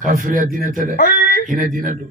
kafiriya diinɛ tɛ dɛ hinɛ diinɛ don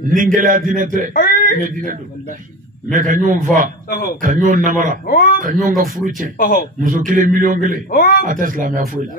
ni gɛlɛya diinɛ tɛ hinɛ diinɛ don mɛ ka ɲɔgɔn fa ka ɲɔgɔn namara ka ɲɔgɔn ka furu tiɲɛ muso kelen miliyɔn kelen a tɛ silamɛya foyi la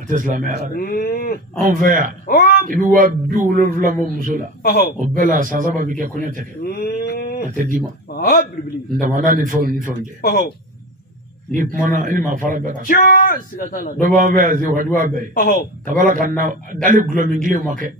a tɛ silamɛya la dɛ anw fɛ yan i bɛ 70,000 bɔ muso la o bɛɛ la san 3 bɛ kɛ kɔɲɔ tɛ kɛ a tɛ d'i ma ndamada ni fɛnw cɛ n'i kumana i ni maa fara bɛɛ kan dɔ b'an fɛ yan Segu ka jugu a bɛɛ ye kabala ka na hali gulɔmin kelen ma kɛ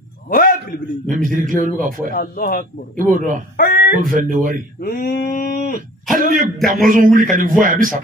mais misiri kile olu ka fo ya Allahu akbar ibo do ko fende wari hali damazon wuli kan fo ya bisa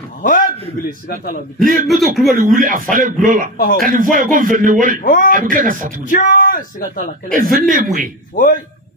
ni beto klubali wuli a fale glola kan fo ya ko fende wari abika ka satu e fende muye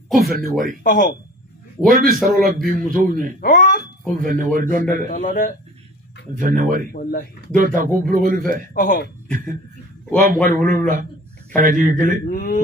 ko fende wari wari bi sarola bi muso ne ko fende wari don da fende wari wallahi do ta ko blogoli fe wa mo wari wala kaya jigi kele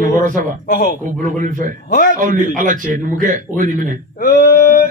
ngoro saba ko blogoli fe aw ni ala che nu ke o ni mine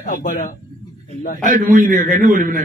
abada wallahi ay du ni ga ni woni mine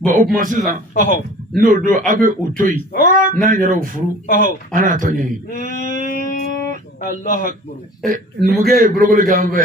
bo o ma sisan no do abe utoyi na nyoro furu ana to nyi Allahu akbar nu ke blogoli ga mbe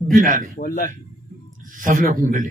binani wallahi safna kundeli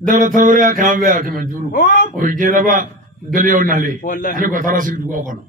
dara tawriya kan be akama juru o jenaba daliyo nale ani ko tarasi dugo kono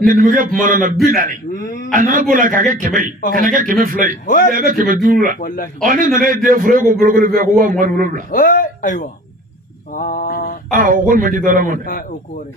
ne dum ke mana na binani anana bola ka ke kemei kana ke keme flay ya be keme duru la oni na de fure ko blogol be ko wa mo wala bla aywa o ko ma di dara mo o ko re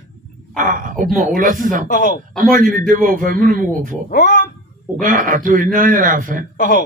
o ma o la sisan ama ni de bo fa minu mo ko fo o ga ato ina yara fa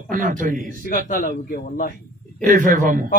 ana to yi sigata la buke wallahi e fa famo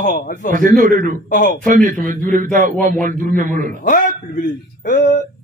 parce que no de do famille to me dure bita wa mo duru me mo la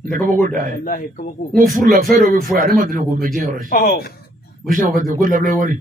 ndaka bogo dai wallahi ko ko mo furu la fero be fo ya ma dino ko me je ro bo shi ko ko la wari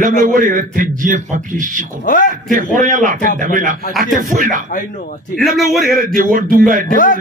la wari te je papier chiko te horoya la te damela ate fuila I know ate la wari de wordunga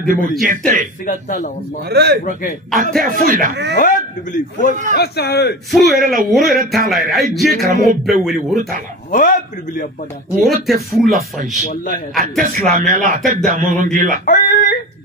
de mo jete sigata la wallahi ate fuila fo furu era la woro era tala ay je karamo be weli woro tala woro te furu la fanshi wallahi ate slamela ate damon ngila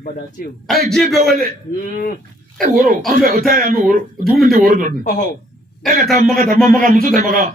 badati ay je be wele e woro ambe otaya mi woro duminde woro dodun ega ta maga muso ta maga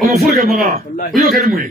o mo furu ke maga o yo kere muyi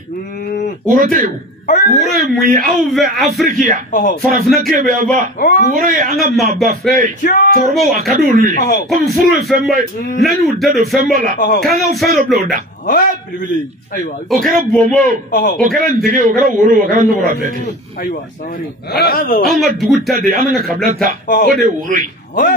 woro te woro muyi aw ve afrikia farafina kebe aba woro ye anga maba fe torbo akado lui comme furu femba nanu dedo femba la kanga fero bloda aywa o kere bomo o kere ndige o kere woro o kere ngora fe aywa sawari anga duguta de anga kablata o de woro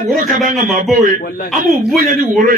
woro kadanga mabowe amu bonya ni woro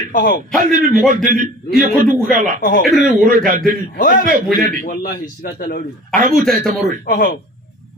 hali bi mo deli iye ko dugu kala ibne woro ga deli be bonya di wallahi sigata la wuri arabu ta tamaro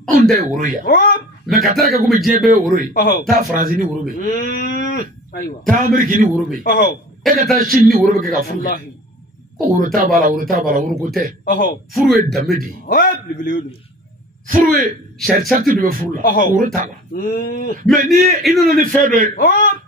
on de woro ya me kataka ko me jebe woro ta france ni woro be aywa ta amerika ni woro be e ka ta shin ni woro be ka fu wallahi ko woro ta bala woro ko te furu e damedi furu e sharti do furu la woro ta la mais ni inu ni fedo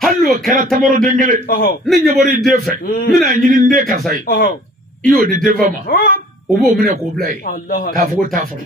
hallo kara tamaro dengele ni nyabori defe mina nyini nde kasai iyo de devama obo mina ko blai ka fugo ta foro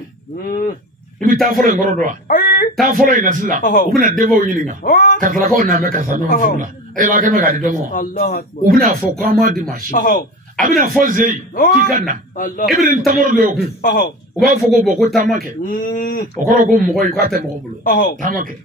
ibi ta foro ngoro do ta foro ina sila obina devo nyininga ka tala ko na me kasa no furu la ay la ka me ga di do mo obina fo ko ama di mashi abina fo zei kikanna ibin tamaro do ku oba fo ko boko tamake okoro ko mo ko ikate mo bulo tamake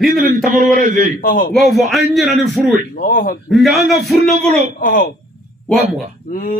ni ni tamaro wala zei oba fo anjena ni furuwe nganga furna volo wa muga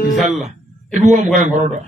misalla ibi wa muga ngoro do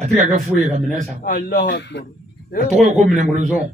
atika ka fuye ka minesa Allahu akbar to ko minengolo zon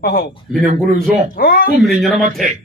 minengolo zon ko minenyana mate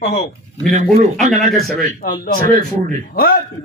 minengolo angana ka sebe furude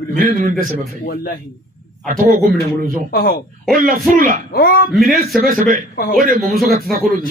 minengolo de sebe fe wallahi atoko ko minengolo zon olla furula mine sebe o de momuso ka tsakolo ni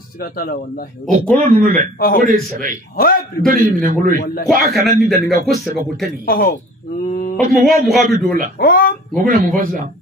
sigata la wallahi o kolo nunu le o de sebe doni minengolo ko akana ni daninga ko sebe ko tani o mo wa mugabi dola mo bina mo fasa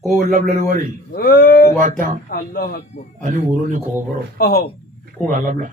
ko labla wari wata Allahu akbar ani woro ni ko boro ko ga labla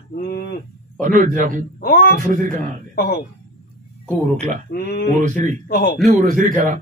ono dira ko furutiri kana ko woro kla woro siri ni woro siri kara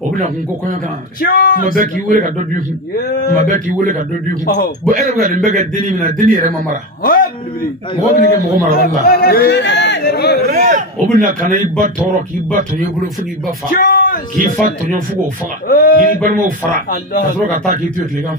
o bina ko konya kana ma be ki wole ka do du ma be ki wole ka do du bo ere ga de mbega deni mina deni ere mamara mo bini ke mo mara walla o bina kana ibba toro ki ibba to yebulo funi ibba fa ki fa to nyo fugo fa ki barmo fara ka so ka ta ki tu tliga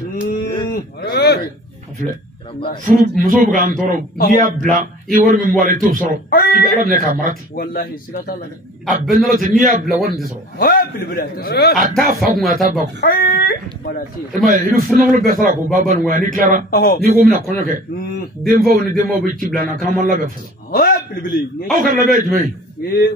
afle furu muso bɛ k'an tɔɔrɔ n'i y'a bila i wari min bɔra i t'o sɔrɔ i bɛ ala minɛ k'a mara ten wallahi siga t'a la dɛ a bɛɛ nɔnɔ ten n'i y'a bila wari in tɛ sɔrɔ a t'a fa kun a t'a ba kun i m'a ye i bɛ furunafolo bɛɛ sara k'o ba ba nin kɔnɔ n'i tilara n'i ko bɛna kɔɲɔ kɛ denfaw ni denbaw bɛ ci bila an na k'an ma labɛn fɔlɔ aw ka labɛn ye jumɛn ye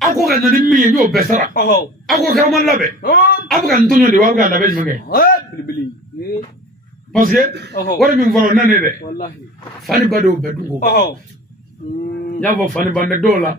aw ko ka na ni min ye n y'o bɛɛ sara aw ko k'an ma labɛn aw bɛ ka n tɔɲɔ de wa aw bɛ ka labɛn jumɛn kɛ parce que wari min fɔra o nan ne dɛ fani ba dɔw bɛɛ dun ko n y'a fɔ fani bande dɔw la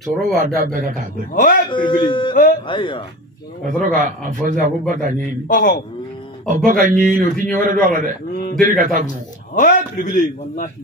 cɛkɔrɔba b'a da bɛɛ kan k'a bɛɛ ka sɔrɔ k'a fɔ sisan ko ba t'a ɲɛɲini ɔ ba ka ɲɛɲini o tɛ ɲɛ wɛrɛ dɔn a la dɛ deni ka taa Bamakɔ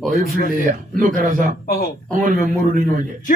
ɔ i fililen yan n'o kɛra sa an kɔni bɛ mori ni ɲɔgɔn cɛ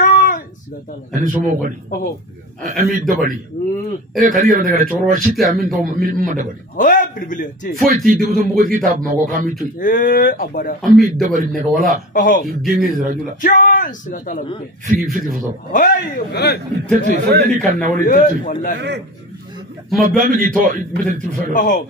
ani somɔgɔw kɔni an b'i dabali ka n'i yɛrɛ dɛgɛ cɛkɔrɔba si tɛ yan min ma dabali foyi t'i denmuso npogotigi ta Bamakɔ k'an b'i to yen an b'i dabali nɛgɛwala k'i genge ziraju la f'i fɔtɔ i tɛ to yen fo deni ka na wale i tɛ to yen kuma bɛɛ an bɛ k'i tɔ bitɛli turu fɛn dɔ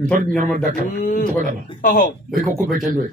n tɔri ɲɛnama da kan n tɔgɔ da la o y'i ka ko bɛɛ kɛ n'o ye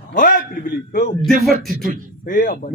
denfa tɛ to yen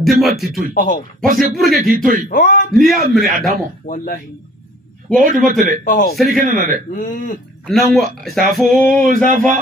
denba tɛ to yen parce que pour que k'i to yen n'i y'a minɛ a d'a ma wa o de ma tɛ dɛ selikɛnɛ na dɛ n'an ko safo safa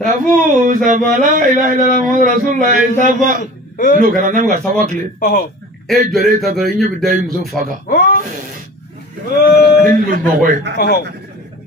safo safa la ilaha illallah muhammadu rasulullah safa n'o kɛra n'an bɛ ka safa tile e jɔlen ta dɔrɔn i ɲɛ bɛ da i muso fa kan ni bɛ Bamakɔ ye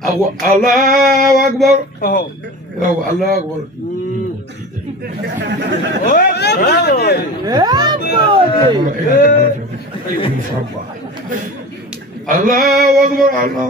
a ko Allahu akbar Allahu akbar Allahu akbar Allah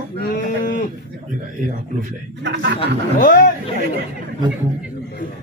ila kulo filɛ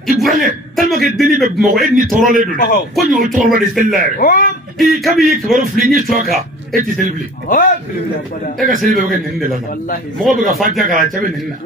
Ibrahim tellement que deni bɛ Bamakɔ e ni tɔɔrɔlen don ko nin o cɛkɔrɔba de selila yɛrɛ i kabi i ye kibaru fili n ye suwa kan e tɛ seli bilen e ka seli bɛ kɛ neni de la mɔgɔ bɛ ka fatiha k'a cɛ bɛ neni na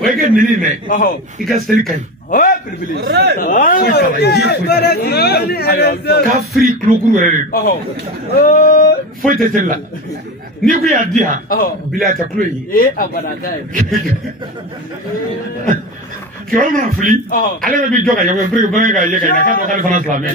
o ye kɛ neni dɛ i ka seli ka ɲi k'a firi kulokuru yɛrɛ de foyi tɛ seli la n'i ko y'a di yan bila a tɛ kulo ye kibaru mana fili ale bɛ b'i jɔ ka ɲɔgɔn biriki bange ka ye ka ɲa k'a dɔn k'ale fana silamɛ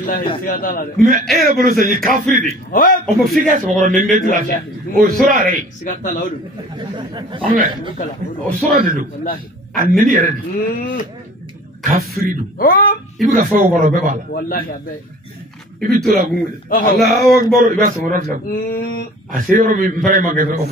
mais e yɛrɛ bolo sisan i ye kafiri de o ma f'i ka sɔgɔkɔrɔ neni de tɛ lafiya o ye sora yɛrɛ ye o sora de don a neni yɛrɛ de kafiri don i bɛ ka fɛn o kɔrɔ o bɛɛ b'a la i bɛ to la kun Allahu akbar i b'a sɔgɔra fila a se yɔrɔ min n fara ma kɛ dɔrɔn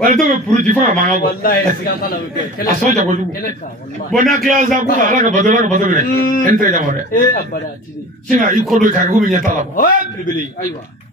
wala dɔw bɛ puruji fo ka mankan bɔ a sɔn jago jugu bon n'a tilala sa ko ala ka bato minɛ e tɛ jama dɛ singa i kɔ don k'a kɛ komi ɲɛ t'a la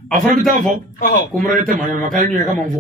a fana bɛ taa fɔ ko mɔrɛ tɛ maa ɲɛnama k'an ɲɔgɔn ka man fɔ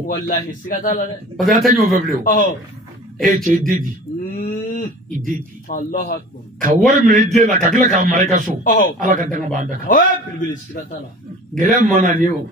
parce que an tɛ ɲɔgɔn fɛ bilen o e cɛ i den di i den di ka wari minɛ i den na ka tila k'a mara i ka so ala ka danga b'an bɛɛ kan gɛlɛya mana nin o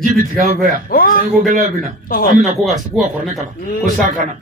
ji bɛ tigɛ an fɛ yan sanji ko gɛlɛya bɛ na an bɛna ko ka kɔrɔnɛ kalan ko sa kana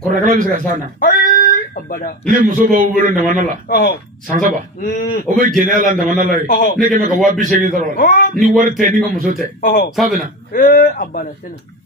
kɔrɔnɛkala bɛ se ka sa na ne muso b'aw bolo ndamana la san 3 o bɛ jɛnɛya la ndamana la ye ne kɛmɛ ka 80 sɔrɔ la ni wari tɛ ni ka muso tɛ fa bɛ na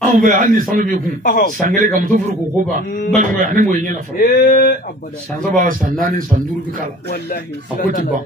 anw fɛ hali ni sanu b'i kun san 1 ka muso furu k'o ko ban balimaya ani m'o ye ɲɛna fɔlɔ san 3 san 4 san 5 bɛ k'a la a ko tɛ ban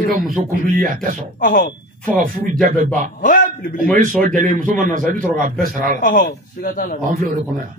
i ka muso kun b'i ye a tɛ sɔrɔ fo ka furu ja bɛɛ ban o ma i sɔn jɛlen muso ma na sa i bɛ sɔrɔ k'a bɛɛ sara a la an filɛ o de kɔnɔ yan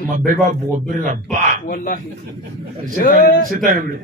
tuma bɛɛ b'a bugɔ bere la ba se t'a ye bilen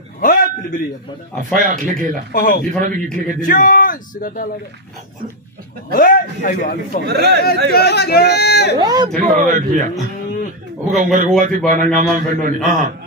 a fa y'a tile k'e la i fana bɛ k'i tile kɛ den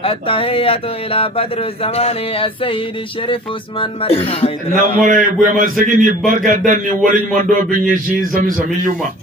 التحية إلى بدر الزمان السيد الشريف عثمان مدينة نمر بويا مسكين بغداد ولي مندو بنيشي سمي يوما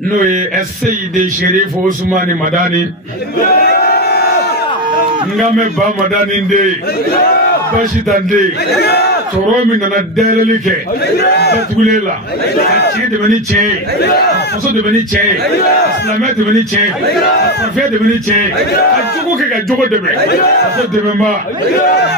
نوي السيد الشريف عثمان مداني ngame ba madani nde bashi tande soro min na deleli ke batulela ci de bani che faso de bani che islamet de bani che afia de bani che ajugo ke ga jogo de be faso de ba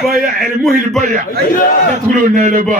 baya el muhil baya batuluna la ba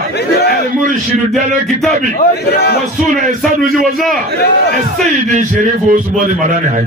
el murshid dal kitabi wasuna isadu waza السيد الشريف عثمان مداني هاي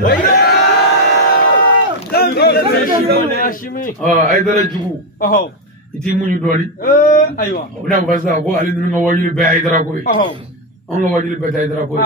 Haidara jugu iti munyu doli aywa una baza ko ali nga wajuli be Haidara ko on nga wajuli be Haidara ko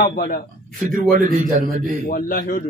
fitri wala de januma de wallahi odo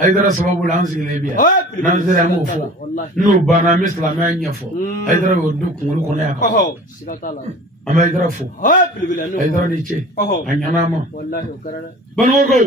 Haidara sababu la ansi lebiya nanzira mo fo no bana mislama nyafo Haidara wo du kungulu kono ya oh sikatala ama Haidara fo bilbila no Haidara ni che anyana ma wallahi karana bano go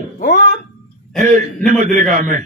ne ma dele ka me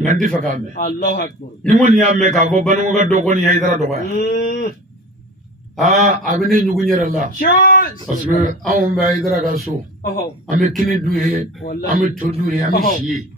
nganti fa ka me Allahu akbar ni woni ya me ka fo bano ga do ko ni Haidara do ya abine nyugu nyera la parce que on ba Haidara ga so ame kini duye ame to duye ame shiye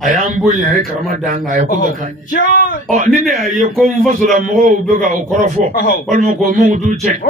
ayambo ya karama danga ya ko kanye ni ne aye ko mfaso la mo be ga okorofo wala ko mo du che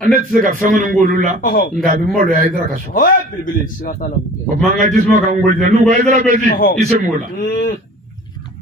ane tse ka fengo ngolula ngabi mo ya Haidara ka so bilbili sikatala ko manga jisma ka ngolja nu ga Haidara be di isemula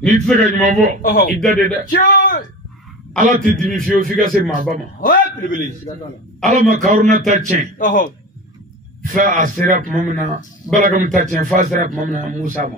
ni tse ka nyuma bo idade da ala ti dimi fiyo figa se mabama ala ma karuna ta chen fa asira mamna balagam ta chen fa asira mamna Musa ma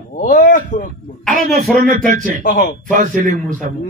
ala ma farana ta chen fa sele Musa ma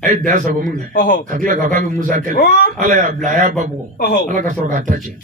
ay da sabo mun kakla ka ka Musa kele ala ya bla ya babu ala ka soro ka ta chen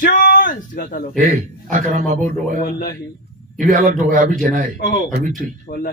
akara ma bo do wallahi ibi ala do ya bi jenai abi tu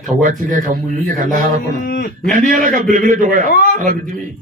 ka wati ka munyu ka la hala kono ngani ala ka belebele do ya ala bi dimi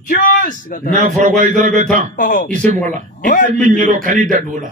na foro ko Haidara betan ise mola ise minye do kanida dola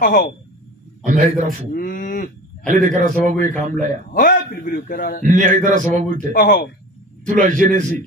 am Haidara fu ale de kara sababu e kamla ya ni Haidara sababu te toute la jeunesse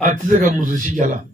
atize ka musushi jala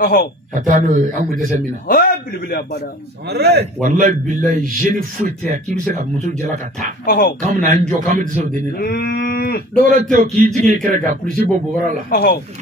katano amu de semina bilbili abada wallahi billahi jeni fuite akibise ka musu jala kata kam na njo kam de so denina dora te o ki jige kere ga kulisi bobo warala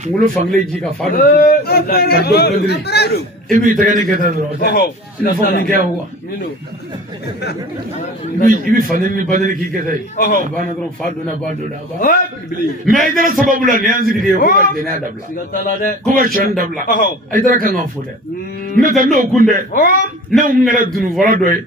ngulo fangle ji ka fadu ka do pedri ebi tagani ke da do ina fo ni ke hawa ibi faneni badani ki ke dai bana do fadu na bado da ba me Haidara sababu la ni anzi gidi ko ga dena dabla ko ga shan dabla Haidara kan afude neta no kunde na ngara dunu vola doy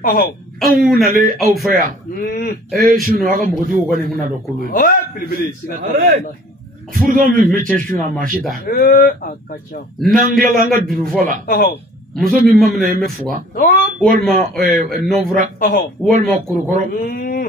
an nale aw faya shunu aka mugudi ko ne muna do kulu bilbili sikatala furdo mi meche shuna mashida akacha nangla nga dunu vola muso mi mamna me fuwa walma novra walma kurukoro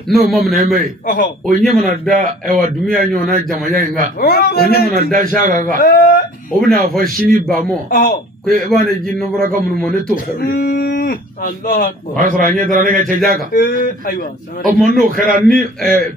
no mamna me o nyemana da ewa dumia nyona jamaya nga o nyemana da shaga ga o bina fa shini bamo ko bana ji novra ka mun moneto Allah akbar asra nya dara nga chejaga aywa o monno kara ni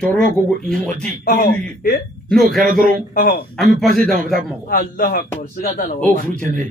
torwa ko imoti no kara dron ami passé dans ta mako Allah akbar sikatala o fruitene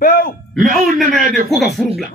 bew me on nana de ko ka furugla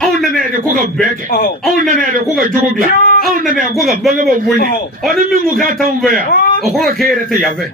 on nana de ko ka beke on nana de ko ka jogogla on nana ko ka banga ba boyi on mi ngo ka tambe ya o ko ka yere te yave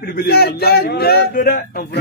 bilbili wallahi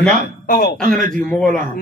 na angana ji mo wala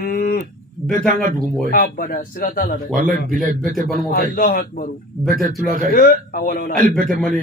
beta nga dugu boy abada sikatala de wallahi bilay bete banmo kay Allah akbar bete tulaka awala al bete mali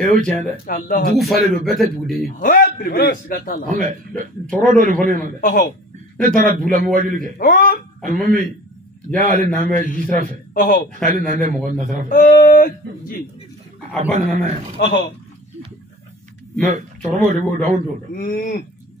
o chanda dugu fale do bete dugu de bilbili sikatala anga toro do le fale no de ne tara dula mo wajuli ke al mami ya ale na me jisra fe ale na ne mo na tra fe ji abana na me toro mo de bo do do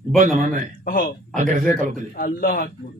bana na na agrese kalokele Allah akbar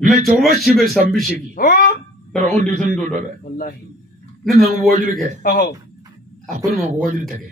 me toro shibe sambishiki tara on di tun do do wallahi ne na mo wajuli ke akon mo ko wajuli take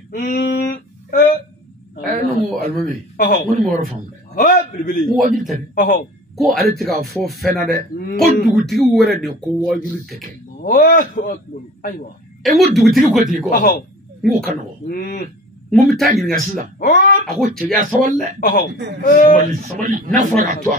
no mo almami mo mo rofam bilbili mo wajuli take ko ale tika fo fena de ko dugutigi wore de ko wajuli take aywa ngo dugutigi ko ti ko ngo kanu ngo mitagi nga sida ako che ya sawalle sabali na fara to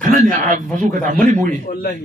kana ni a faso kata mani moyi wallahi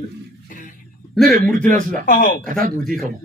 ne re murtila sida kata duguti kama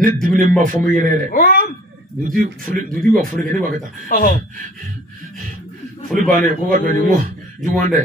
ne dibine ma fo mo yere duguti wa fule ne wa kata fuli bane ko ga do mo jumande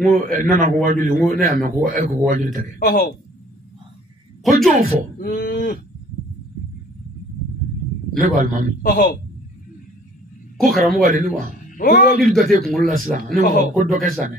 ngo nana ko wajuli ngo ne ame ko ko wajuli take ko jofo ne bal mami ko karamu wale ni wa ko wajuli dote ko la sa ne ko do ke sa ne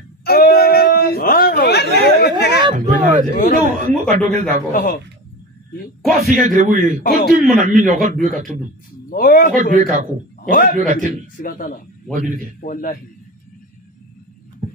no ngo ka do ke da ko fi ka grebu yi ko dum mana mi no ka do ka tudu ko do ka ko wajulu ka temi sigatala wajulu ke wallahi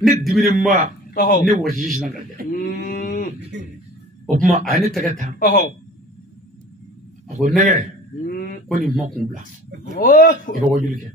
ne dimine ma ne waji shi nan galle o kuma ani tagata ko nege ko ni ma kumbla ko wajulu ke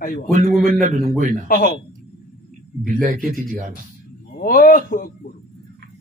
aywa ko ni women na do ngoyna billahi keti jigala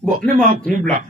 bon ne ma kumbla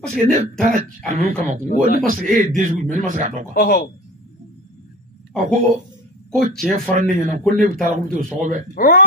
parce que ne tara amun kama ko ne parce que des jours mais ne ma saka doko ako ko cɛ fara ne ɲɛna ko ne bɛ taa ko to sɔgɔbɛ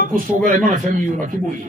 ko sɔgɔbɛ la i mana fɛn min y'o la k'i b'o ye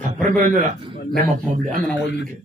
ka pɛrɛn-pɛrɛn ne la ne ma kuma bilen an nana wajuli kɛ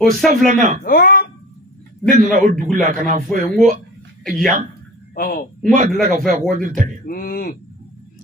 o san filanan ne nana o dugu la ka na fɔ ye n ko yan n ko a delila ka fɔ yan ko wajuli tɛ kɛ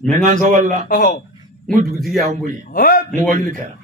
mɛ n ka n sabali la n ko dugutigi y'an bɔ yen n ko wajuli kɛra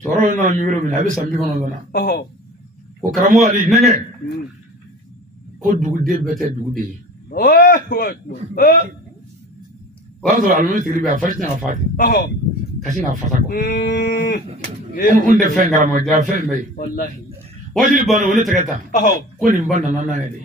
cɛkɔrɔba nana mi wɛrɛ minɛ a bɛ san 90 na ko karamɔgɔ Ali nɛgɛ ko duguden bɛɛ tɛ dugu de ye o y'a sɔrɔ alimami tigi bɛ a fasi n'a fa ten kasi n'a fasa kɔ n tɛ fɛn karamɔgɔ ja fɛn bɛɛ ye wajuli banna o ne tɛgɛ ta ko nin ba nana n'a yɛrɛ ye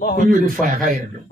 ko n y'o de fa ye a k'a yɛrɛ dɔn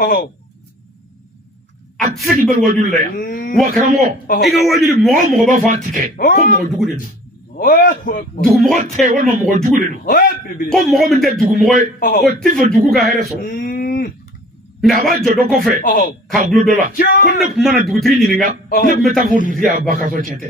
a tɛ se k'i bali wajuli la yan wa karamɔgɔ i ka wajuli mɔgɔ o mɔgɔ b'a fɔ a ti kɛ ko mɔgɔ jugu de don dugumɔgɔ tɛ walima mɔgɔ jugu de don ko mɔgɔ min tɛ dugumɔgɔ ye o tɛ fɛ dugu ka hɛrɛ sɔrɔ nka a b'a jɔ dɔ kɔfɛ k'a gulo dɔ la ko ne tun mana dugutigi ɲininka ne tun bɛ taa fɔ dugutigi y'a ba ka sɔrɔ tiɲɛ tɛ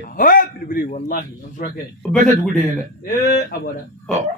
o bɛɛ tɛ dugu den ye dɛ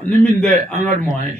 ni min tɛ an ka mɔgɔ ye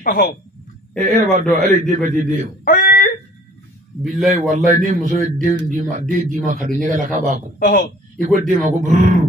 e yɛrɛ b'a dɔn hali den bɛɛ tɛ den ye o bilayi walayi ni muso ye den d'i ma ka don ɲɛgɛn la k'a b'a ko i ko den ma ko bururu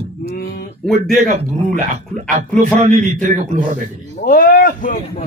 n ko den ka bururu la a kulo fara ni n'i terikɛ kulo fara bɛɛ kelen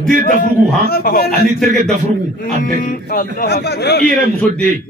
den dafurugu ani terikɛ dafurugu a bɛɛ kelen i yɛrɛ muso den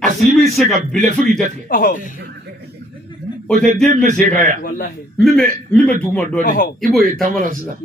a sigi min se ka bila fo k'i jatigɛ o tɛ den bɛ se ka yan min bɛ dugu ma dɔɔnin i b'o ye taama la sisan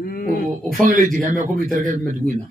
o fankelen jigin mɛ komi i terikɛ bɛ dugu in na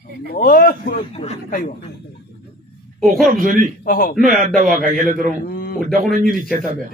o kɔrɔ musonin n'o y'a da wa ka yɛlɛ dɔrɔn o dakɔnɔ ɲini cɛ ta bɛɛ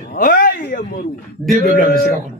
den bɛɛ bila misira kɔnɔ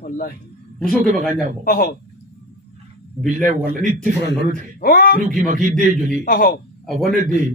muso kɛ bɛ ka ɲɛ bilayi wala ni tɛ fɛ ka nkalon tigɛ n'u k'i ma k'i den ye joli ye a fɔ ne den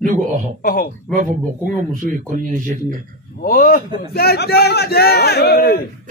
n'u ko ɔhɔ i b'a fɔ bɔn ko n ka muso ye kɔnɔɲɛ 8 kɛ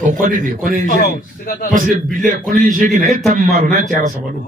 o kɔni de ye kɔnɔɲɛ 8 parce que bilayi kɔnɔɲɛ 8 na e ta min m'a dɔn n'a cayara 3 don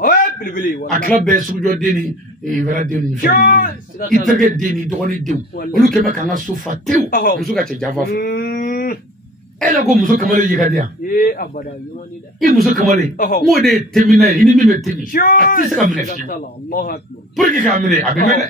a tila bɛɛ sugujɔ den ni wɛrɛ den ni fɛn i terikɛ den ni dɔgɔnin denw olu kɛmɛ k'an ka so fa tewu muso ka cɛ janfa fɛ e la ko muso kamalen y'i ka di yan i muso kamalen n'o de ye temina ye i ni min bɛ temi a tɛ se ka minɛ fiyewu pour que k'a minɛ a bɛ mɛn dɛ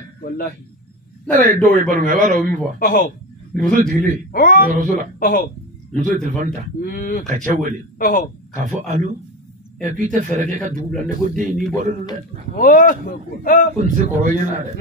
ne yɛrɛ ye dɔw ye balo a b'a dɔn min fɔ muso jigilen dɔgɔtɔrɔso la muso ye telefɔni ta ka cɛ wele k'a fɔ alo ɛ k'i tɛ fɛɛrɛ kɛ ka dugu bila ne ko den n'i bɔra don dɛ ko nin se kɔrɔ ɲɛna dɛ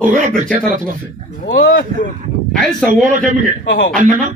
o yɔrɔ bɛɛ cɛ taara tɔgɔ fɛ a ye san 6 kɛ min kɛ a nana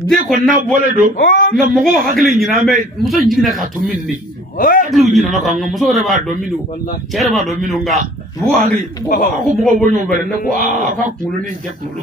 den kɔni n'a bɔlen don nka mɔgɔw hakili ɲinɛ bɛ muso jiginna k'a to min de hakiliw ɲinɛna kan nka muso yɛrɛ b'a dɔn min don cɛ yɛrɛ b'a dɔn min don nka mɔgɔw hakili ko mɔgɔw bɔ ɲɔgɔn fɛ dɛ ne ko aa k'a kunkolo ni cɛ kunkolo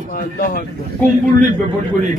ko n bolo ni bɛɛ bɔ cogo de ye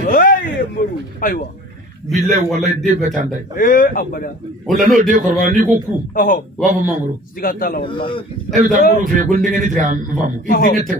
bilayi walayi den bɛɛ t'an da ye o la n'o den kɔrɔbayara n'i ko ku u b'a fɔ mangoro e bɛ taa mangoro fɛ yen ko n denkɛ tɛ ka n faamu i denkɛ tɛ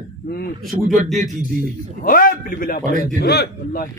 o sugujɔ den t'i den ye walayi den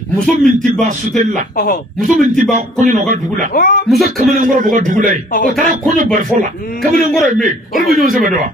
muso min t'i ba suteli la muso min t'i ba kɔɲɔ na o ka dugu la muso kamalenkɔrɔ b'o ka dugu la yen o taara kɔɲɔ barifɔ la kamalenkɔrɔ ye min olu bɛ ɲɔgɔn sɛbɛn dɔn wa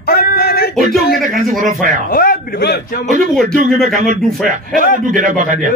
o denw kɛ k'an sekɔrɔ fa yan o ni mɔgɔ denw kɛ k'an ka du fa yan e ka du gɛlɛya ba ka di yan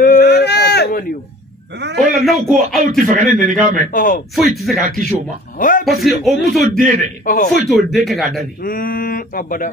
o la n'aw ko aw tɛ fɛ ka ne nɛnikan mɛn foyi tɛ se k'a kisi o ma parce que o muso den dɛ foyi t'o den kɛ k'a da de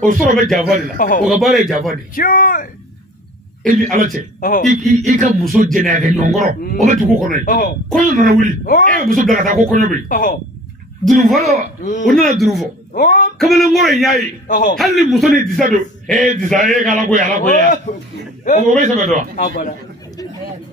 o sɔrɔ bɛ janfa de la o ka baara ye janfa de e ni ala cɛ i ka muso jɛnɛya kɛ ɲɔgɔn kɔrɔ o bɛ dugu kɔnɔ yen kɔɲɔ nana wuli e ka muso bila ka taa ko kɔɲɔ bɛ yen dunufɔlɔ o nana dunufɔ kamalenkɔrɔ in y'a ye hali ni muso ni disa don disa e ka ala ko ye ala ko ye o bɛ sɛbɛn dɔn wa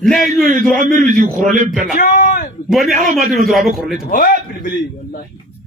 n'a ye ɲɔgɔn ye dɔrɔn an miiri bɛ jigin kɔrɔlen bɛɛ la bon ni ala ma dɛmɛ dɔrɔn a bɛ kɔrɔlen tɛmɛ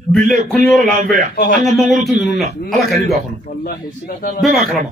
bile kunyoro la anveya anga mangoro tu nununa ala kali do akono wallahi sigatala be ma kalama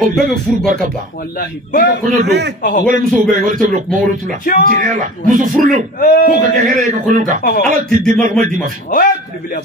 o be furu barka ba wallahi konyo do wala muso be wala teblo mangoro tu la jirela muso furu lew ko ka here ka konyo ka ala ti di marka ma di mafi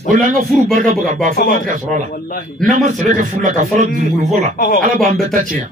wala nga furu barka ba fo ba ka soro la nama sebe ka furu la ka fara dungulu vola ala ba ambeta chia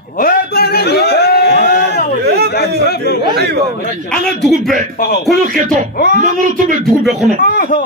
anga dugu be konyo keto mangoro tu be dugu be kono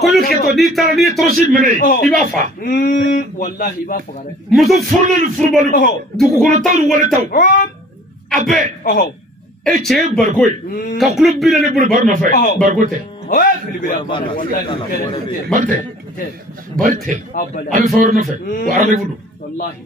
konyo keto ni tara ni troshi mene iba fa wallahi iba fa gare muso furle ni furbalu dugu kono taw wala taw abe e che barkoy ka club bi ne bur bar na fa barkote barte abi fawr na fa wa arale vudu wallahi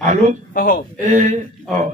allo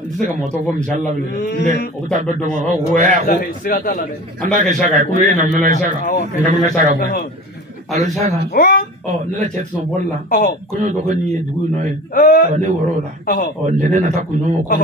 ndise ka moto fo inshallah bele nde o ta beddo ma o ya ko sigatala de anda ka shaka ko ina mela shaka ina mela shaka mo allo shaka nela chet so bolla ko no do ko ni dugu no e ne woro la ndene na ta ko no ko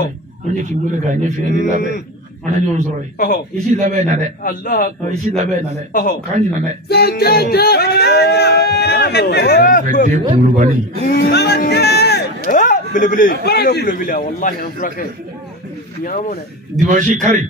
ni ki wule ga ni fi ni labe ana nyon zoro isi labe na de allah isi labe na de kan ni na de de kulu bani bele wallahi an frake nyamona dimanche kari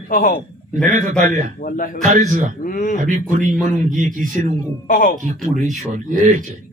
ndene totalia wallahi karisa abi koni manungi ki senungu ki kulu shol yeke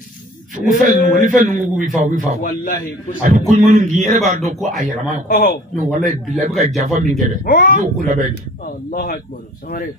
fu fe woni fe nungu bi fa wallahi abi koni manungi ere ba do ko ayala ma ko no wallahi billahi ka jafa min gebe yo kula be allah akbar samare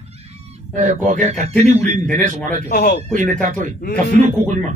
ko ke ka teni wuli ndene so mara ko ine tato ka fulu ko kunma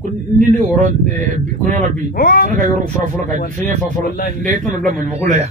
ko ni ne woro ko no rabbi na ka yoro fura ka fenya fa folo le to na bla man ko la ya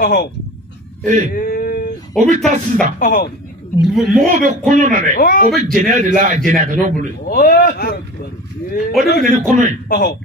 o bi tasida mo be kono na de o be jena de la jena ka no bulu o de ne kono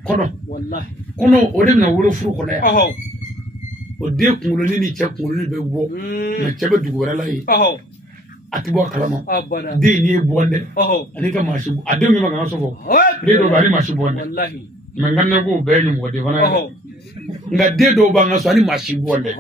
kono wallahi kono o de na woro furu ko la ya o de kungulo ni che kungulo ni be bo na che be dugu wala la yi atibo kalama de ni bonde ani ka mashi ade mi magana sofo de do bari mashi bonde wallahi mangana ko be nyum wode wana nga de do ba ngaso ani mashi bonde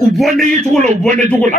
u bonde yi tugola u bonde tugola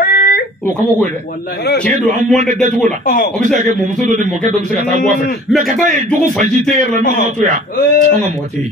o kama ko de wallahi ke do am bonde de tugola o bisa ke mo muso do ni mo ke do bisa ka ta bo afa me ka ta e jogo faji te la ma to ya on mo te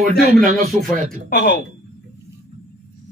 o de mo na ngaso fa ya te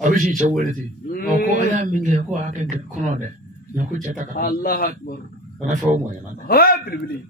abishi chaweleti ko aya minge ko aka kono de na ko chata ka allah akbar na fa mo yana bilbili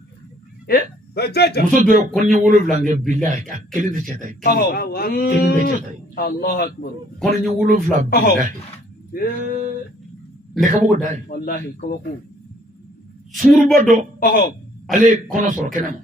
muso do ko ni wolo vlange billahi ka kele de chata kele de chata allah akbar ko ni wolo vla billahi ne ka bo dai wallahi ko ko suru bodo ale kono soro kenama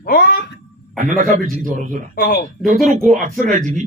anana ka be jigi do rozura docteur ko atsanga jigi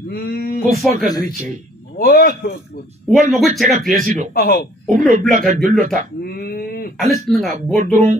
ko fa ka ni che walma ko cega pièce do o bino bla ka jollo ta alis nga bordoron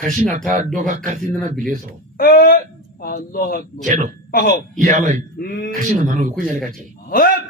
kashina ta doga kartina bile so allah akbar kedo yalla kashina nano ko nyale ka che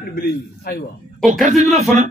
bilbili aywa o kartina fana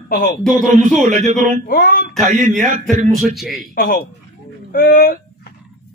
docteur muso la je doron kaye ni ya tari muso che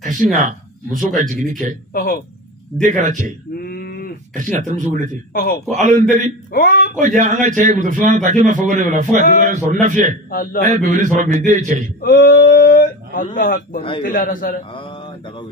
kashina muso ka jigini ke de kara che kashina tari muso bulete ko alo ndari ko ja anga che muso fulana ta ke ma fa wala wala fuka ti so na fie ay be wala so be de che allah akbar tela rasala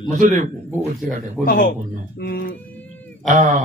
muso de ko o tiga de ko no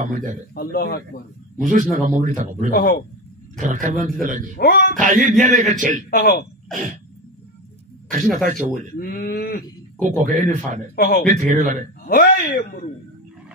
ma jare allah akbar muso sina ka mobili ta ko bule kara karban ti dalaje ka yi ne ne ka che kashina ta che wala ko ko ke ne fa de ne tigere la de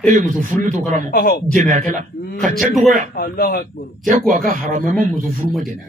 ele muso furu to kalama jena kala ka che doya allah akbar che ko aka harama ma muso furu ma jena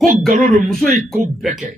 ko galoro muso e ko beke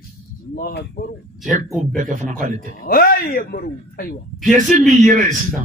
allah akbar che ko beke fana ko alete aywa pièce mi yere sita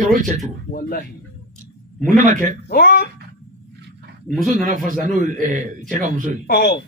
iro che tu wallahi munana ke muso nana fasa no che ka muso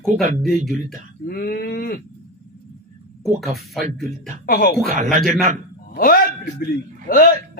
ko ka de jolita ko ka fa jolita ko ka laje na bilbili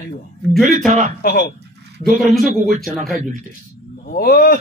aywa joli tara docteur muso ko chana ka joli te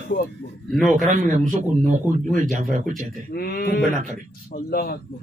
akbar no karam muso ko no ko we janfa ko chete ko bana kare allah akbar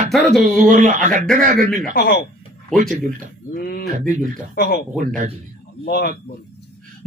atara do warla aka daga be minga o che joli ta ka de joli ta ko ndaji allah akbar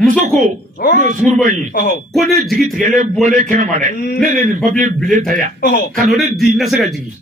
muso ko no sumurbanyi ko ne jigi tigele bole kenama de ne ni papier bile ta ya kano de di na sega jigi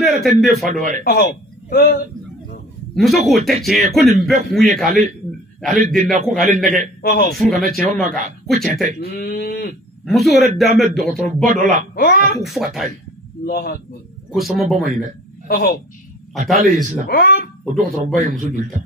ne yɛrɛ tɛ n den fa dɔ wɛrɛ muso k'o tɛ tiɲɛ ye ko nin bɛɛ kun ye k'ale den da ko k'ale nɛgɛ furu kana tiɲɛ walima ko tiɲɛ tɛ muso yɛrɛ dan bɛ dɔgɔtɔrɔba dɔ la a ko fo ka taa ye ko samaba ma ɲi dɛ a taalen ye sisan o dɔgɔtɔrɔba ye muso joli ta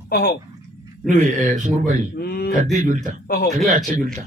n'o ye sunkuruba ye ka den joli ta ka tila ka cɛ joli ta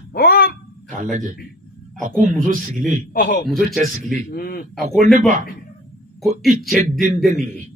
k'a lajɛ a ko muso sigilen muso cɛ sigilen a ko ne ba ko I cɛ den tɛ nin ye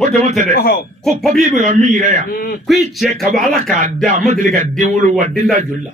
o dama tɛ dɛ ko papiye bɛ ka min yɛrɛ yan ko I cɛ kaba Ala k'a da a ma deli ka den wolo wa den da joli la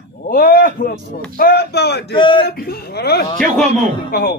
cɛ ko a ma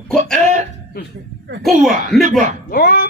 ko ko wa ne ba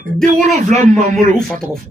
den 7 m'an bolo u fa tɔgɔ fɔ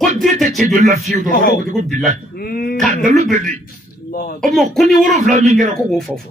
ko den tɛ cɛ joli la fiyewu dɔrɔn ko bilahi k'a dalu bɛɛ di o ma ko ni 7 min kɛra ko k'o fa fɔ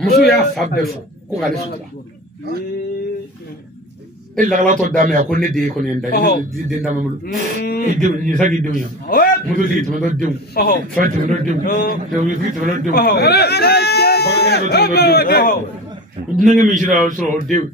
muso y'a fa bɛɛ fɔ ko k'ale sutura e lagalatɔ d'a ma ko ne den ye kɔni ye n da den d'a ma bolo I denw ɲɛ sa k'i denw ye muso tigi tɛmɛtɔ denw fa tɛmɛtɔ denw dawulotigi tɛmɛtɔ denw bagankɛnɛ dɔ tɛmɛtɔ denw dunankɛ min sira sɔrɔ o denw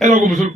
e la ko muso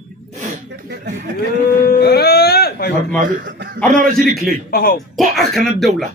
arnarasili tile ko a kana daw la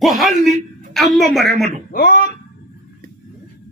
ko hali ni an ma Mariama don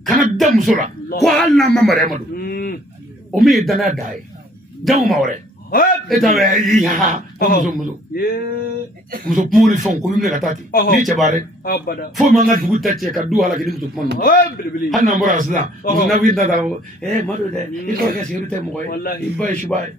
kana da muso la ko hali n'an ma Mariama don o min ye danaya da ye jango ma wɛrɛ e t'a bɛ ko muso kuma ni fɛnw k'olu minɛ ka taa ten n'i cɛ b'a dɛ fo man ka dugu ta cɛ ka du halaki ni muso kuma ninnu hali n'an bɔra yan sisan muso nabi ta ma don dɛ I kɔrɔkɛ sigiyɔrɔ tɛ mɔgɔ ye I ba ye suba ye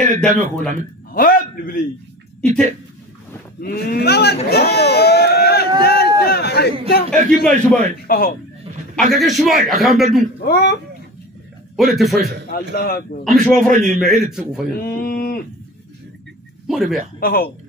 e de da mɛ k'o lamɛn I tɛ e k'i ba ye suba ye a ka kɛ suba ye a k'an bɛɛ dun o de tɛ foyi fɛ an bɛ suba fɔlɔ ɲini mɛ e de tɛ se k'o fɔ ɲɛna mo de bɛ yan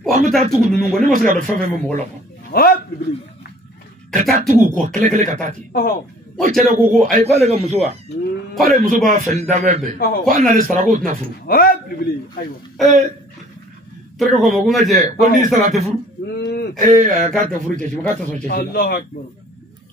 wa an bɛ taa tugu ninnu kɔ ne ma se ka dɔn fɛn fɛn bɛ mɔgɔ la ka taa tugu kɔ kɛlɛ ka taa ten o cɛ dɔ ko ayi k'ale ka muso wa k'ale muso b'a fɛ ni danfɛn bɛɛ ko hali n'ale sara k'o tɛna furu terikɛ ko ma ko n ka cɛ ko n'i sara a tɛ furu k'a tɛ furu cɛsi ma k'a tɛ sɔn cɛsi la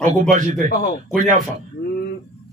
aw ko baasi tɛ ko n y'a faamu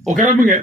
o kɛra min kɛ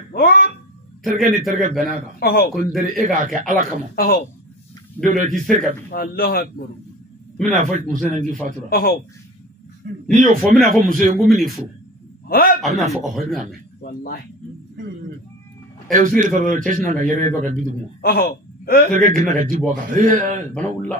terikɛ ni terikɛ bɛn'a kan ko n teri e k'a kɛ Ala kama don dɔ k'i seri ka bin n bɛna fɔ muso in k'i fatura n'i y'o fɔ n bɛna fɔ muso ye n ko n bɛ n'i furu a bɛna fɔ ɔhɔ I bɛna mɛn o sigilen tɔ dɔrɔn cɛ sinna ka yɛrɛ dɔ ka bi dugu ma terikɛ girinna ka ji bɔ a kan bana wulila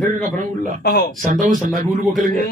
terikɛ ka bana wulila san tan o san 4 bɛ wuli ko 1 kɛ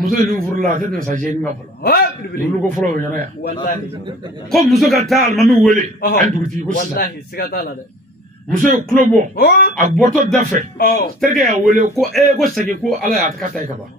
muso ye nin furula a tɛ tɛmɛ san 8 kan fɔlɔ wuli ko fɔlɔ o yɔrɔ yan ko muso ka taa alimami wele a ye dugutigi ko sisan muso ye tulo bɔ a bɔtɔ da fɛ terikɛ y'a wele ko ko segin ko Ala y'a ka ta ye ka ban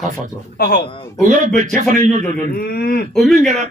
k'a fatura o yɔrɔ bɛɛ cɛ fana ye ɲɔ jɔ dɔɔnin o min kɛra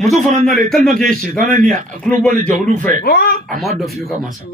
muso fana nalen tellement que sitana ni tulo bɔ ni jɔ olu fɛ a m'a dɔn fiyewu ka masa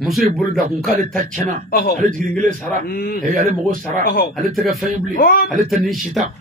muso ye bolo da kun k'ale ta tiɲɛna ale jigin kelen sara ale mago sara ale tɛ kɛ fɛn ye bilen ale tɛ nin si ta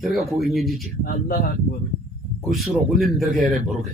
terikɛ ko I ɲɛji cɛ ko surɔ ko ne ni terikɛ yɛrɛ baro kɛ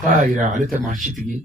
k'a y'a yira ale tɛ maa si tigi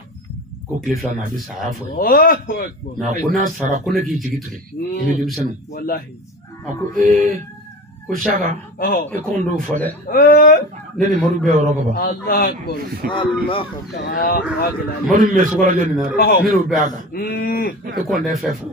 ko tile 2 na a bɛ sa a y'a fɔ nka ko n'a sara ko ne k'i jigi tigɛ I ni denmisɛnninw a ko ko Saka e kɔn dɔw fɔ dɛ ne ni Madu bɛɛ yɔrɔ ka ban Madu min bɛ Sokalajɔ nin na dɛ ne n'o bɛɛ y'a kan e kɔn tɛ fɛn fɔ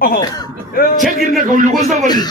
cɛ girinna ka wuli ko sabali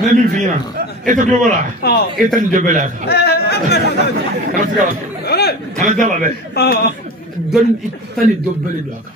mɛ min f'i ɲɛna e tɛ tulo bɔ la e tɛ nin jɔ bɛɛ la kana da la dɛ dɔnni I ta ni dɔ bɛɛ de don a kan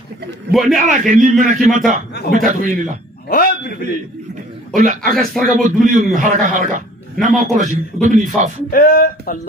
bon ni Ala kɛ n'i mɛnna k'i ma taa o bɛ taa cogo ɲini la o la a ka saraka bɔ dumuni ninnu haraka n'a ma kɔlɔsi dɔ bɛ n'i fa fu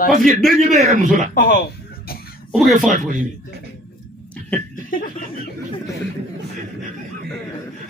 parce que dɔ ɲɛ bɛ yɛrɛ muso la o bɛ kɛ faga cogo ɲini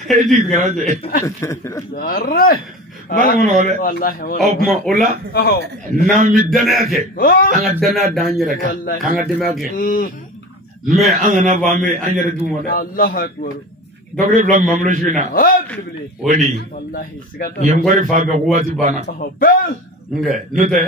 e jigi tigɛra cɛ bala kɔnɔ dɛ o kuma o la n'an bɛ danaya kɛ an ka danaya d'an yɛrɛ kan k'an ka denbaya kɛ mais an kana fɔ an bɛ an yɛrɛ d'u ma dɛ dɔgɔkɛ fila min b'an bolo su in na o ye nin ye nin ye n kɔri fa bɛɛ ko waati banna nkɛ n'o tɛ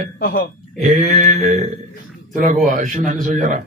tora ko wa su na nisɔndiyara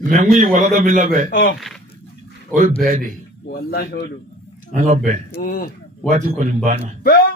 mais n kun ye walada min labɛn o ye bɛn de ye an ka bɛn waati kɔni banna